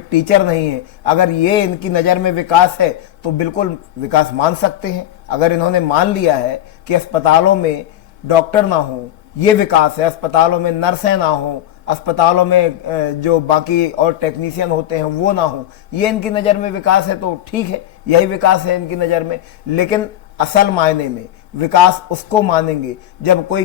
टीचर नहीं है। अगर ये इनकी नजर में विकास है तो बिल्कुल विकास मान सकते हैं। अगर इन्होंने मान लिया है कि अस्पतालों में डॉक्टर ना हो, ये विकास है, अस्पतालों में नर्सें ना हो, अस्पतालों में जो बाकी और टेक्नीशियन होते हैं वो ना हो, ये इनकी नज़र में विकास है, तो ठीक है, यही विकास है इनकी नज़र में। लेकिन असल मायने में विकास उसको मानेंगे जब कोई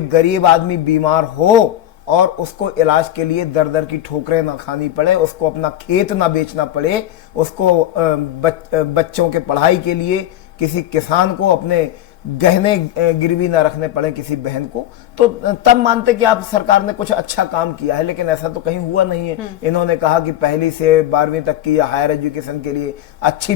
गरीब आदमी बीमार हो और उसको इलाज के लिए दर दर की ठोकरें ना खानी पड़े, उसको अपना खेत ना बेचना पड़े, उसको बच्चों के पढ़ाई के लिए किसी किसान को अपने गहने गिरवी ना रखने पड़े किसी बहन को, तो तब मानते कि आप सरकार ने कुछ अच्छा काम किया है। लेकिन ऐसा तो कहीं हुआ नहीं है। इन्होंने कहा कि 1ली से 12वीं तक की या हायर एजुकेशन के लिए अच्छी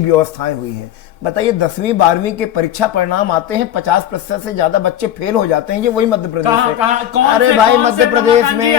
व्यवस्थाएं हुई हैं। बताइए, 10वीं 12वीं के परीक्षा परिणाम आते हैं, 50% से ज्यादा बच्चे फेल हो जाते हैं। ये वही मध्य प्रदेश है। अरे भाई, मध्य प्रदेश में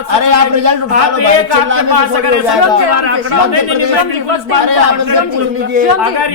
अरे आप रिजल्ट उठा लो भाई, चिल्लाने से थोड़ी हो जाएगा।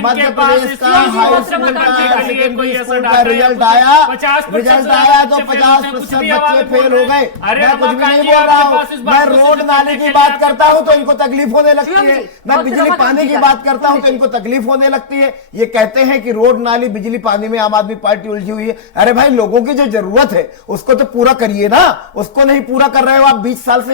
मध्य प्रदेश का हाई स्कूल का सेकेंडरी स्कूल का रिजल्ट आया तो 50% बच्चे फेल हो गए। मैं कुछ भी नहीं बोल रहा हूँ। मैं रोड नाली की बात करता हूँ तो इनको तकलीफ होने लगती है, मैं बिजली पानी की बात करता हूँ तो इनको तकलीफ होने लगती है। ये कहते हैं कि रोड नाली बिजली पानी में आम आदमी पार्टी उलझी हुई है। अरे भाई, लोगों की जो जरूरत है उसको तो पूरा करिए ना, उसको नहीं पूरा कर रहे हो आप। 20 साल से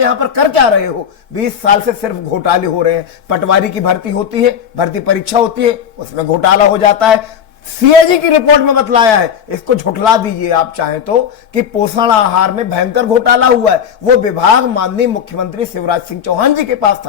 यहां पर कर क्या रहे हो? 20 साल से सिर्फ घोटाले हो रहे हैं। पटवारी की भर्ती होती है, भर्ती परीक्षा होती है, उसमें घोटाला हो जाता है। सीएजी की रिपोर्ट में बतलाया है, इसको झुठला दीजिए आप चाहें तो, कि पोषण आहार में भयंकर घोटाला हुआ है। वो विभाग माननीय मुख्यमंत्री शिवराज सिंह चौहान जी के पास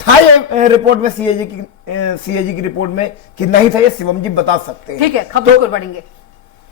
था ये रिपोर्ट में, सीएजी की रिपोर्ट में कि नहीं था, ये शिवम जी बता सकते हैं। ठीक है, खबरों को बढ़ेंगे।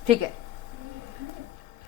ठीक है,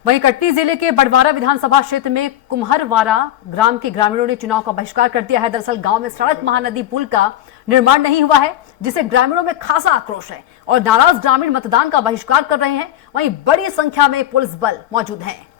वहीं कटनी जिले के बड़वारा विधानसभा क्षेत्र में कुम्हरवारा ग्राम के ग्रामीणों ने चुनाव का बहिष्कार कर दिया है। दरअसल गांव में सड़क महानदी पुल का निर्माण नहीं हुआ है, जिसे ग्रामीणों में खासा आक्रोश है और नाराज ग्रामीण मतदान का बहिष्कार कर रहे हैं। वहीं बड़ी संख्या में पुलिस बल मौजूद है।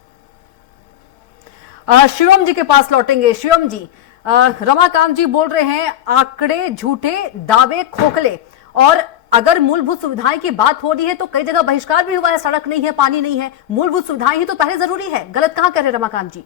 शिवम जी के पास लौटेंगे। शिवम जी, रमाकांत जी बोल रहे हैं आंकड़े झूठे, दावे खोखले, और अगर मूलभूत सुविधाएं की बात हो रही है तो कई जगह बहिष्कार भी हुआ है। सड़क नहीं है, पानी नहीं है, मूलभूत सुविधाएं ही तो पहले जरूरी है। गलत कहां कह रहे रमाकांत जी?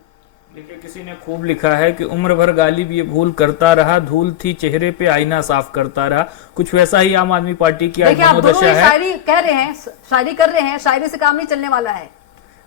देखिए, किसी ने खूब लिखा है कि उम्र भर गालिब ये भूल करता रहा, धूल थी चेहरे पे आईना साफ करता रहा। कुछ वैसा ही आम आदमी पार्टी की आज मनोदशा है। शायरी कह रहे हैं, शायरी कर रहे हैं, शायरी से काम नहीं चलने वाला है।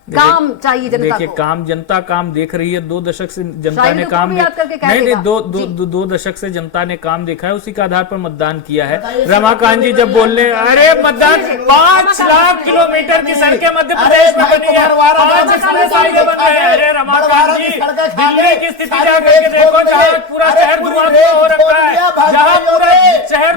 काम चाहिए जनता देखिए, को। काम जनता काम देख रही है। 2 दशक से जनता ने काम नहीं, दो दशक से जनता ने काम देखा है, उसी के आधार पर मतदान किया है। रमाकांत जी जब बोल रहे, अरे मतदान 5 लाख किलोमीटर की सड़कें मध्य प्रदेश में बनी है, 5 एक्सप्रेस बन रहे हैं। अरे रमाकांत जी, दिल्ली की स्थिति जाकर के देखो, जहाँ पूरा शहर धुआं हो रखा है, जहाँ पूरा शहर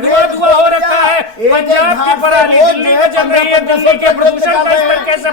धुआं हो रखा है। पंजाब की पराली दिल्ली में जम रही है, दिल्ली के प्रदूषण का स्तर कैसे,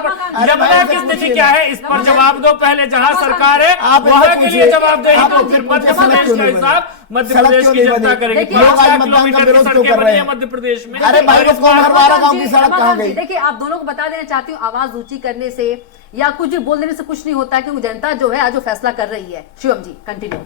यमुना की स्थिति क्या है, इस पर जवाब दो पहले। जहां सरकार है वहां के लिए जवाब दो, तो फिर मध्य प्रदेश का हिसाब मध्य प्रदेश की जनता करेगी। 5 लाख किलोमीटर की सड़कें बनी है मध्य प्रदेश में। अरे भाई, गांव की सड़क कहां गई? देखिए, आप दोनों को बता देना चाहती हूँ, आवाज ऊंची करने से या कुछ भी बोल देने से कुछ नहीं होता है, क्योंकि जनता जो है आज जो फैसला कर रही है। शिवम जी कंटिन्यू।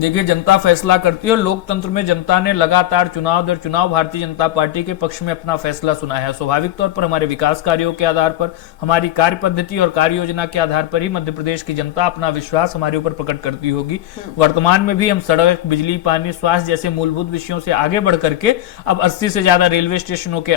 देखिए, जनता फैसला करती है और लोकतंत्र में जनता ने लगातार चुनाव दर चुनाव भारतीय जनता पार्टी के पक्ष में अपना फैसला सुनाया है। स्वाभाविक तौर पर हमारे विकास कार्यों के आधार पर, हमारी कार्य पद्धति और कार्य योजना के आधार पर ही मध्य प्रदेश की जनता अपना विश्वास हमारे ऊपर प्रकट करती होगी। वर्तमान में भी हम सड़क, बिजली, पानी, स्वास्थ्य जैसे मूलभूत विषयों से आगे बढ़ करके अब 80 से ज्यादा रेलवे स्टेशनों के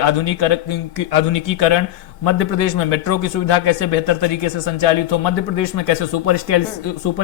आधुनिकीकरण, मध्य प्रदेश में मेट्रो की सुविधा कैसे बेहतर तरीके से संचालित हो, मध्य प्रदेश में कैसे सुपर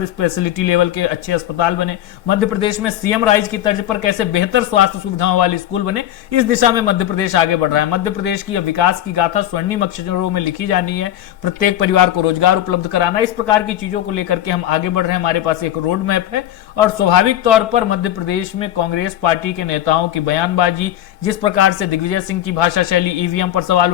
स्पेशलिटी लेवल के अच्छे अस्पताल बने, मध्य प्रदेश में सीएम राइज की तर्ज पर कैसे बेहतर स्वास्थ्य सुविधाओं वाले स्कूल बने, इस दिशा में मध्य प्रदेश आगे बढ़ रहा है। मध्य प्रदेश की विकास की गाथा स्वर्णिम अक्षरों में लिखी जानी है। प्रत्येक परिवार को रोजगार उपलब्ध कराना, इस प्रकार की चीजों को लेकर के हम आगे बढ़ रहे हैं। हमारे पास एक रोड मैप है और स्वाभाविक तौर पर मध्य प्रदेश में कांग्रेस पार्टी के नेताओं की बयानबाजी, जिस प्रकार से दिग्विजय सिंह की भाषा शैली ईवीएम पर सवाल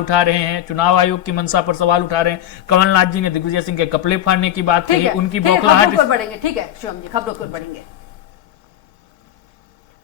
उठा रहे हैं, चुनाव आयोग की मंशा पर सवाल उठा रहे हैं, कमलनाथ जी ने दिग्विजय सिंह के कपड़े फाड़ने की बात कही, उनकी बौखलाहट। ठीक है शिवम जी, खबरों पर बढ़ेंगे।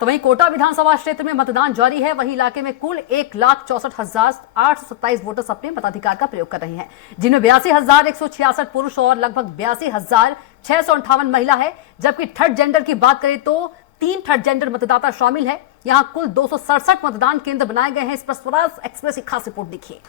तो वहीं कोटा विधानसभा क्षेत्र में मतदान जारी है। वहीं इलाके में कुल 1,64,827 वोटर्स अपने मताधिकार का प्रयोग कर रहे हैं, जिनमें 82,166 पुरुष और लगभग 82,658 महिला है। जबकि थर्ड जेंडर की बात करें तो 3 थर्ड जेंडर मतदाता शामिल है। यहां कुल 267 मतदान केंद्र बनाए गए हैं। इस पर स्वराज एक्सप्रेस की खास रिपोर्ट देखिए।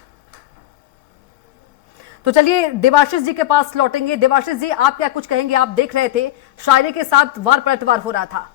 तो चलिए देवाशीष जी के पास लौटेंगे। देवाशीष जी, आप क्या कुछ कहेंगे? आप देख रहे थे शायरी के साथ वार पलटवार हो रहा था।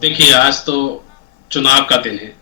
देखिए, आज तो चुनाव का दिन है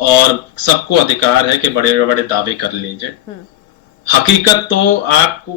और सबको अधिकार है कि बड़े बड़े दावे कर लीजिए। हकीकत तो आपको,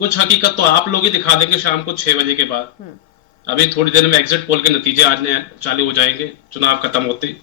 कुछ हकीकत तो आप लोग ही दिखा देंगे शाम को 6 बजे के बाद। अभी थोड़ी देर में एग्जिट पोल के नतीजे आज चालू हो जाएंगे चुनाव खत्म होते,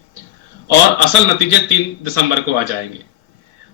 और असल नतीजे 3 दिसंबर को आ जाएंगे।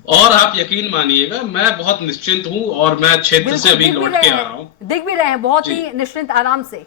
और आप यकीन मानिएगा, मैं बहुत निश्चिंत हूं और मैं क्षेत्र से अभी लौट के आ रहा हूं। दिख भी रहे हैं बहुत ही निश्चिंत, आराम से।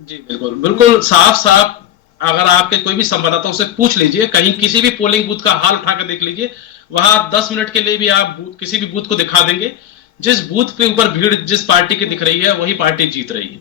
जी बिल्कुल बिल्कुल, साफ साफ। अगर आपके कोई भी संवाददाताओं से पूछ लीजिए, कहीं किसी भी पोलिंग बूथ का हाल उठाकर देख लीजिए, वहां 10 मिनट के लिए भी आप किसी भी बूथ को दिखा देंगे, जिस बूथ के ऊपर भीड़ जिस पार्टी की दिख रही है वही पार्टी जीत रही है।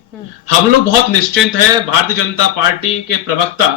हम लोग बहुत निश्चिंत है। भारतीय जनता पार्टी के प्रवक्ता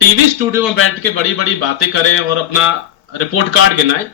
टीवी स्टूडियो में बैठ के बड़ी बड़ी बातें करें और अपना रिपोर्ट कार्ड गिनाएं,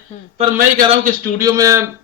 पर मैं ये कह रहा हूं कि स्टूडियो में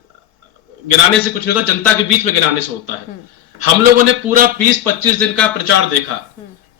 गिनाने से कुछ नहीं होता, जनता के बीच में गिनाने से होता है। हम लोगों ने पूरा 20-25 दिन का प्रचार देखा।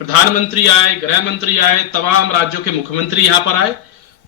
प्रधानमंत्री आए, गृह मंत्री आए, तमाम राज्यों के मुख्यमंत्री यहां पर आए,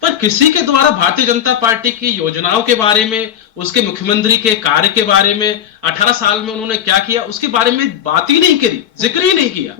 पर किसी के द्वारा भारतीय जनता पार्टी की योजनाओं के बारे में, उसके मुख्यमंत्री के कार्य के बारे में, 18 साल में उन्होंने क्या किया उसके बारे में बात ही नहीं करी, जिक्र ही नहीं किया।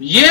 ये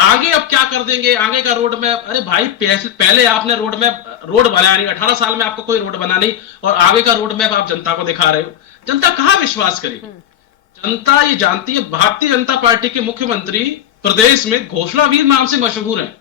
आगे अब क्या कर देंगे, आगे का रोड मैप। अरे भाई, पहले आपने रोड बनाया नहीं, 18 साल में आपको कोई रोड बना नहीं, और आगे का रोड मैप आप जनता को दिखा रहे हो। जनता कहां विश्वास करेगी? जनता ये जानती है, भारतीय जनता पार्टी के मुख्यमंत्री प्रदेश में घोषणावीर नाम से मशहूर है।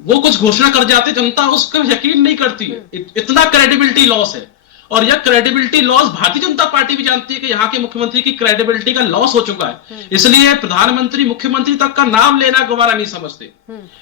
वो कुछ घोषणा कर जाते, जनता उसका यकीन नहीं करती है। इतना क्रेडिबिलिटी लॉस है। और यह credibility loss Bharatiya Janata party भी जानती है कि यहाँ के मुख्यमंत्री की क्रेडिबिलिटी का लॉस हो चुका है। इसलिए प्रधानमंत्री मुख्यमंत्री तक का नाम लेना गवारा नहीं समझते।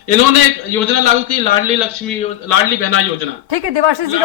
इन्होंने एक योजना लागू की, लाडली बहना योजना। ठीक है देवाशीष जी,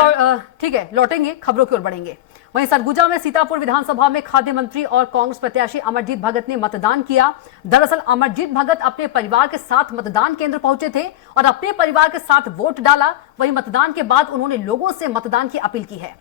ठीक है, लौटेंगे, खबरों की ओर बढ़ेंगे। वहीं सरगुजा में सीतापुर विधानसभा में खाद्य मंत्री और कांग्रेस प्रत्याशी अमरजीत भगत ने मतदान किया। दरअसल अमरजीत भगत अपने परिवार के साथ मतदान केंद्र पहुंचे थे और अपने परिवार के साथ वोट डाला। वहीं मतदान के बाद उन्होंने लोगों से मतदान की अपील की है।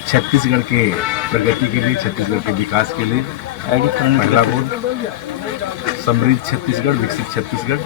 छत्तीसगढ़ के प्रगति के लिए, छत्तीसगढ़ के विकास के लिए पहला वोट, समृद्ध छत्तीसगढ़, विकसित छत्तीसगढ़,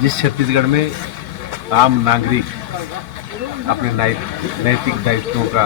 जिस छत्तीसगढ़ में आम नागरिक अपने नैतिक दायित्वों का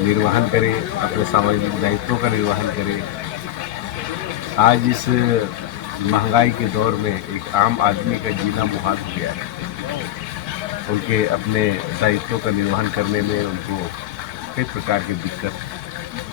निर्वहन करे, अपने सामाजिक दायित्वों का निर्वहन करे। आज इस महंगाई के दौर में एक आम आदमी का जीना मुहाल हो गया है। उनके अपने दायित्वों का निर्वहन करने में उनको कई प्रकार की दिक्कत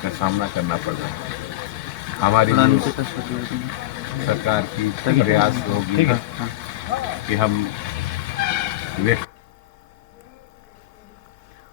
का सामना करना पड़ रहा है। हमारी सरकार की प्रयास होगी कि हम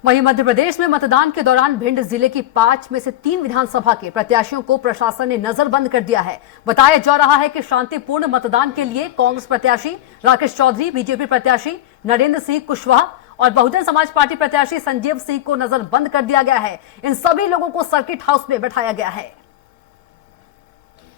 वहीं मध्य प्रदेश में मतदान के दौरान भिंड जिले की 5 में से 3 विधानसभा के प्रत्याशियों को प्रशासन ने नजरबंद कर दिया है। बताया जा रहा है कि शांतिपूर्ण मतदान के लिए कांग्रेस प्रत्याशी राकेश चौधरी, बीजेपी प्रत्याशी नरेंद्र सिंह कुशवाहा और बहुजन समाज पार्टी प्रत्याशी संजीव सिंह को नजरबंद कर दिया गया है। इन सभी लोगों को सर्किट हाउस में बैठाया गया है।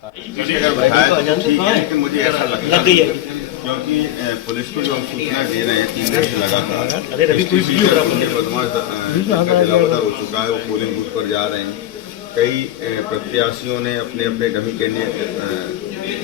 अगर बताया तो ठीक है, लेकिन मुझे ऐसा लगता है क्योंकि पुलिस को जो हम सूचना दे रहे हैं 3 दिन से लगातार बदमाश जलावदार हो चुका है, वो पोलिंग बूथ पर जा रहे हैं। कई प्रत्याशियों ने अपने अपने डमी कैंडिडेट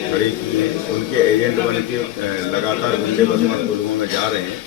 खड़े किए, उनके एजेंट बन के लगातार गुंडे बदमाश पुलियों में जा रहे हैं।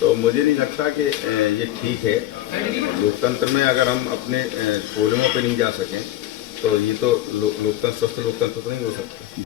तो मुझे नहीं लगता कि ये ठीक है। लोकतंत्र में अगर हम अपने पोलियों पर नहीं जा सकें तो ये तो लोकतंत्र, स्वस्थ लोकतंत्र तो नहीं हो सकता।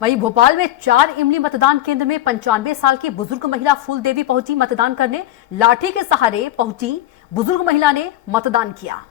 वहीं भोपाल में 4 इमली मतदान केंद्र में 95 साल की बुजुर्ग महिला फूल देवी पहुंची मतदान करने। लाठी के सहारे पहुंची बुजुर्ग महिला ने मतदान किया।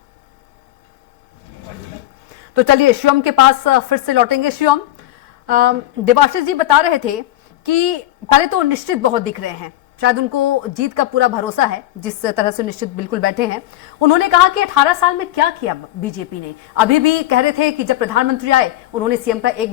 तो चलिए शिवम के पास फिर से लौटेंगे। शिवम, देवाशीष जी बता रहे थे कि पहले तो निश्चित बहुत दिख रहे हैं, शायद उनको जीत का पूरा भरोसा है, जिस तरह से निश्चित बिल्कुल बैठे हैं। उन्होंने कहा कि 18 साल में क्या किया बीजेपी ने। अभी भी कह रहे थे कि जब प्रधानमंत्री आए उन्होंने सीएम का एक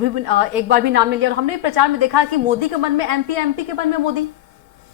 बार भी नाम नहीं लिया। और हमने प्रचार में देखा कि मोदी के मन में एमपी, एमपी के मन में मोदी।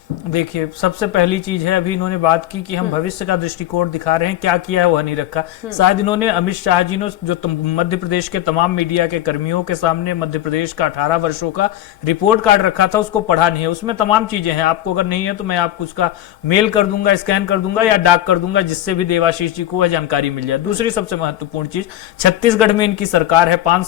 देखिए, सबसे पहली चीज है, अभी इन्होंने बात की कि हम भविष्य का दृष्टिकोण दिखा रहे हैं, क्या किया है वह नहीं रखा। शायद इन्होंने अमित शाह जी ने जो मध्य प्रदेश के तमाम मीडिया के कर्मियों के सामने मध्य प्रदेश का 18 वर्षों का रिपोर्ट कार्ड रखा था, उसको पढ़ा नहीं है। उसमें तमाम चीजें हैं, आपको अगर नहीं है तो मैं आपको उसका मेल कर दूंगा, स्कैन कर दूंगा या डाक कर दूंगा, जिससे भी देवाशीष जी को वह जानकारी मिल जाए। दूसरी सबसे महत्वपूर्ण चीज, छत्तीसगढ़ में इनकी सरकार है, 5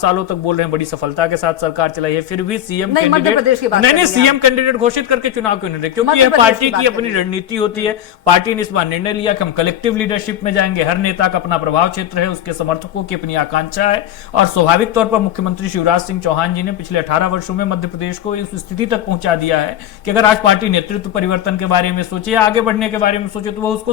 सालों तक बोल रहे हैं बड़ी सफलता के साथ सरकार चलाई है, फिर भी सीएम कैंडिडेट सीएम कैंडिडेट घोषित करके चुनाव क्यों नहीं रहे? क्योंकि यह पार्टी की अपनी रणनीति होती है। पार्टी ने इस बार निर्णय लिया कि हम कलेक्टिव लीडरशिप में जाएंगे। हर नेता का अपना प्रभाव क्षेत्र है, उसके समर्थकों की अपनी आकांक्षा है। और स्वाभाविक तौर पर मुख्यमंत्री शिवराज सिंह चौहान जी ने पिछले 18 वर्षों में मध्य प्रदेश को इस स्थिति तक पहुंचा दिया है कि अगर आज पार्टी नेतृत्व परिवर्तन के बारे में सोचे या आगे बढ़ने के बारे में सोचे तो वो उसको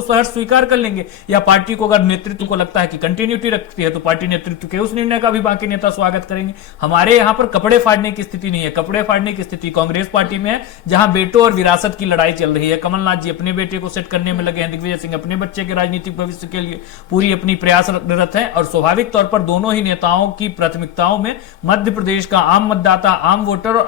सहर्ष स्वीकार कर लेंगे। या पार्टी को अगर नेतृत्व को लगता है कि कंटिन्यूटी रखती है तो पार्टी नेतृत्व के उस निर्णय का भी बाकी नेता स्वागत करेंगे। हमारे यहाँ पर कपड़े फाड़ने की स्थिति नहीं है। कपड़े फाड़ने की स्थिति कांग्रेस पार्टी में है, जहां बेटों और विरासत की लड़ाई चल रही है। कमलनाथ जी अपने बेटे को सेट करने में लगे हैं, दिग्विजय सिंह अपने बच्चे के राजनीतिक भविष्य के लिए पूरी अपनी प्रयासरत हैं। और स्वाभाविक तौर पर दोनों ही नेताओं की प्राथमिकताओं में मध्य प्रदेश का आम मतदाता, आम वोटर और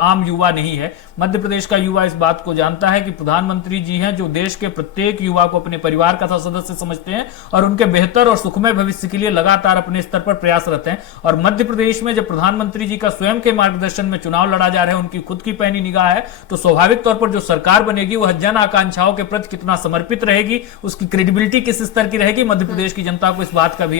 आम युवा नहीं है। मध्य प्रदेश का युवा इस बात को जानता है कि प्रधानमंत्री जी हैं जो देश के प्रत्येक युवा को अपने परिवार का सदस्य समझते हैं और उनके बेहतर और सुखमय भविष्य के लिए लगातार अपने स्तर पर प्रयासरत हैं। और मध्य प्रदेश में जब प्रधानमंत्री जी का स्वयं के मार्गदर्शन में चुनाव लड़ा जा रहा है, उनकी खुद की पैनी निगाह है, तो स्वाभाविक तौर पर जो सरकार बनेगी वह जन आकांक्षाओं के प्रति कितना समर्पित रहेगी, उसकी क्रेडिबिलिटी किस स्तर की रहेगी, मध्य प्रदेश की जनता को इस बात का भी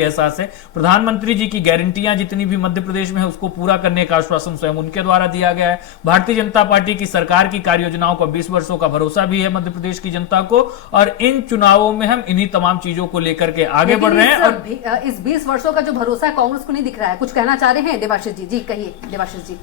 एहसास है। प्रधानमंत्री जी की गारंटियां जितनी भी मध्य प्रदेश में है उसको पूरा करने का आश्वासन स्वयं उनके द्वारा दिया गया है। भारतीय जनता पार्टी की सरकार की कार्य योजनाओं का 20 वर्षों का भरोसा भी है मध्य प्रदेश की जनता को। और इन चुनावों में हम इन्हीं तमाम चीजों को लेकर के आगे बढ़ रहे हैं। और इस 20 वर्षों का जो भरोसा है कांग्रेस को नहीं दिख रहा है। कुछ कहना चाह रहे हैं देवाशीष जी? जी कहिए देवाशीष जी।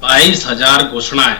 22,000 घोषणाएं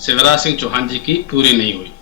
शिवराज सिंह चौहान जी की पूरी नहीं हुई।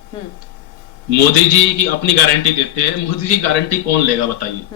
मोदी जी की अपनी गारंटी देते हैं, मोदी जी गारंटी कौन लेगा बताइए?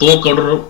2 करोड़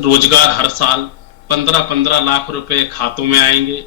रोजगार हर साल, 15-15 लाख रुपए खातों में आएंगे,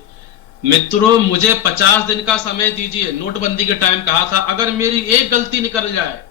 मित्रों, मुझे 50 दिन का समय दीजिए। नोटबंदी के टाइम कहा था अगर मेरी एक गलती निकल जाए,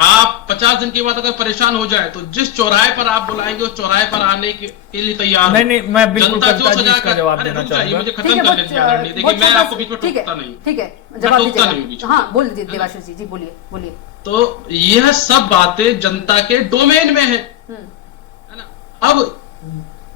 आप 50 दिन के बाद अगर परेशान हो जाए तो जिस चौराहे पर आप बुलाएंगे उस चौराहे पर आने के लिए तैयार। नहीं, मैं बिल्कुल जनता जो सजा इसका जवाब देना चाहूंगा। मुझे खत्म कर लीजिए। देखिए, मैं आपको बीच में टोकता नहीं। ठीक है, जवाब दीजिए। हाँ, बोल दीजिए देवाशीष जी, बोलिए। तो यह सब बातें जनता के डोमेन में है ना। अब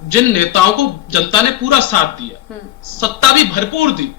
जिन नेताओं को जनता ने पूरा साथ दिया, सत्ता भी भरपूर दी,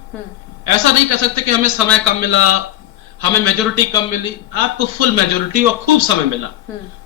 ऐसा नहीं कह सकते कि हमें समय कम मिला, हमें मेजोरिटी कम मिली। आपको फुल मेजोरिटी और खूब समय मिला,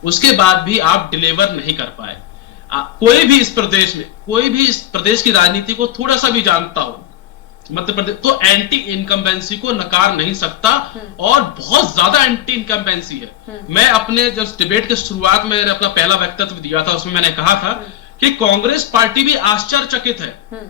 उसके बाद भी आप डिलीवर नहीं कर पाए। कोई भी इस प्रदेश में, कोई भी इस प्रदेश की राजनीति को थोड़ा सा भी जानता हो, मध्य प्रदेश तो एंटी इनकम्बेंसी को नकार नहीं सकता, और बहुत ज्यादा एंटी इनकम्बेंसी है। मैं अपने जब डिबेट के शुरुआत में मैंने अपना पहला वक्तव्य दिया था, उसमें मैंने कहा था कि कांग्रेस पार्टी भी आश्चर्यचकित है।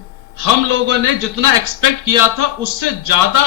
हम लोगों ने जितना एक्सपेक्ट किया था उससे ज्यादा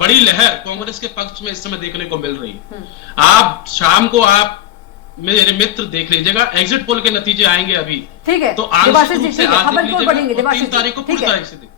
बड़ी लहर कांग्रेस के पक्ष में इस समय देखने को मिल रही है। आप शाम को आप मेरे मित्र देख लीजिएगा, एग्जिट पोल के नतीजे आएंगे अभी। ठीक है, तो देवाशीष जी, ठीक है, खबर को बढ़ेंगे देवाशीष जी, 3 तारीख को पूरी तरह से देखें।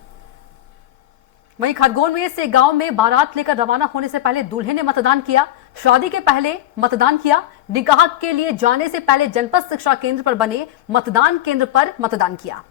वहीं खरगोन में से गांव में बारात लेकर रवाना होने से पहले दूल्हे ने मतदान किया, शादी के पहले मतदान किया, निकाह के लिए जाने से पहले जनपद शिक्षा केंद्र पर बने मतदान केंद्र पर मतदान किया।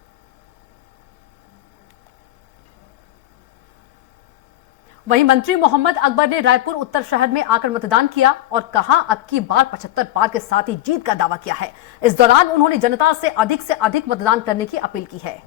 वहीं मंत्री मोहम्मद अकबर ने रायपुर उत्तर शहर में आकर मतदान किया और कहा अब की बार 75 पार के साथ ही जीत का दावा किया है। इस दौरान उन्होंने जनता से अधिक मतदान करने की अपील की है।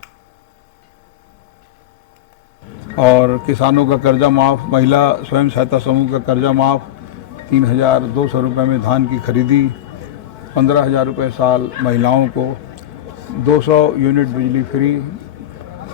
और किसानों का कर्जा माफ, महिला स्वयं सहायता समूह का कर्जा माफ, 3,200 रुपये में धान की खरीदी, 15,000 रुपये साल महिलाओं को, 200 यूनिट बिजली फ्री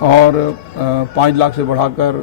और 5 लाख से बढ़ाकर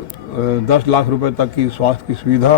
10 लाख रुपए तक की स्वास्थ्य की सुविधा,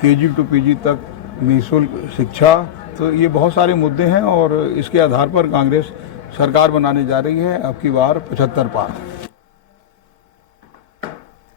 KG to PG तक निःशुल्क शिक्षा। तो ये बहुत सारे मुद्दे हैं और इसके आधार पर कांग्रेस सरकार बनाने जा रही है, अब की बार 75 पार।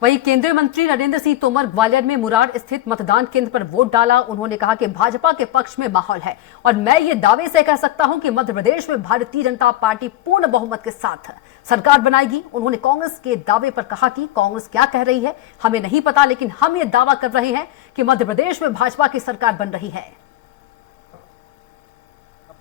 वहीं केंद्रीय मंत्री नरेंद्र सिंह तोमर ग्वालियर में मुरार स्थित मतदान केंद्र पर वोट डाला। उन्होंने कहा कि भाजपा के पक्ष में माहौल है और मैं ये दावे से कह सकता हूं कि मध्य प्रदेश में भारतीय जनता पार्टी पूर्ण बहुमत के साथ सरकार बनाएगी। उन्होंने कांग्रेस के दावे पर कहा कि कांग्रेस क्या कह रही है हमें नहीं पता, लेकिन हम ये दावा कर रहे हैं कि मध्य प्रदेश में भाजपा की सरकार बन रही है।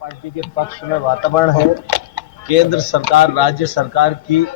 पार्टी के पक्ष में वातावरण है। केंद्र सरकार, राज्य सरकार की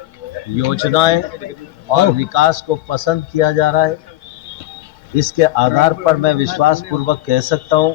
योजनाएं और विकास को पसंद किया जा रहा है। इसके आधार पर मैं विश्वास पूर्वक कह सकता हूं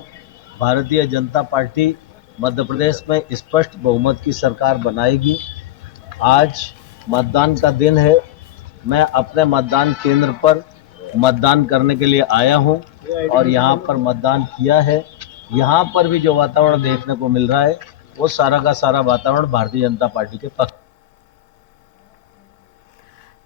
भारतीय जनता पार्टी मध्य प्रदेश में स्पष्ट बहुमत की सरकार बनाएगी। आज मतदान का दिन है। मैं अपने मतदान केंद्र पर मतदान करने के लिए आया हूं और यहां पर मतदान किया है। यहां पर भी जो वातावरण देखने को मिल रहा है वो सारा का सारा वातावरण भारतीय जनता पार्टी के पक्ष।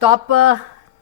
तो आप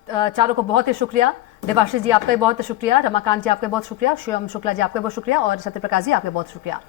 चारों को बहुत ही शुक्रिया। देवाशीष जी आपका भी बहुत शुक्रिया, रमाकांत जी आपका बहुत शुक्रिया, शिवम शुक्ला जी आपका बहुत शुक्रिया और सत्यप्रकाश जी आपका बहुत शुक्रिया।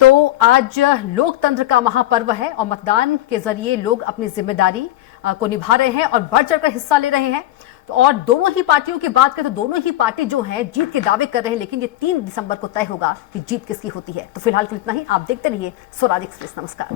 तो आज लोकतंत्र का महापर्व है और मतदान के जरिए लोग अपनी जिम्मेदारी को निभा रहे हैं और बढ़ चढ़कर हिस्सा ले रहे हैं। तो और दोनों ही पार्टियों की बात करें तो दोनों ही पार्टी जो है जीत के दावे कर रहे हैं, लेकिन ये 3 दिसंबर को तय होगा कि जीत किसकी होती है। तो फिलहाल के इतना ही। आप देखते रहिए स्वराज एक्सप्रेस। नमस्कार।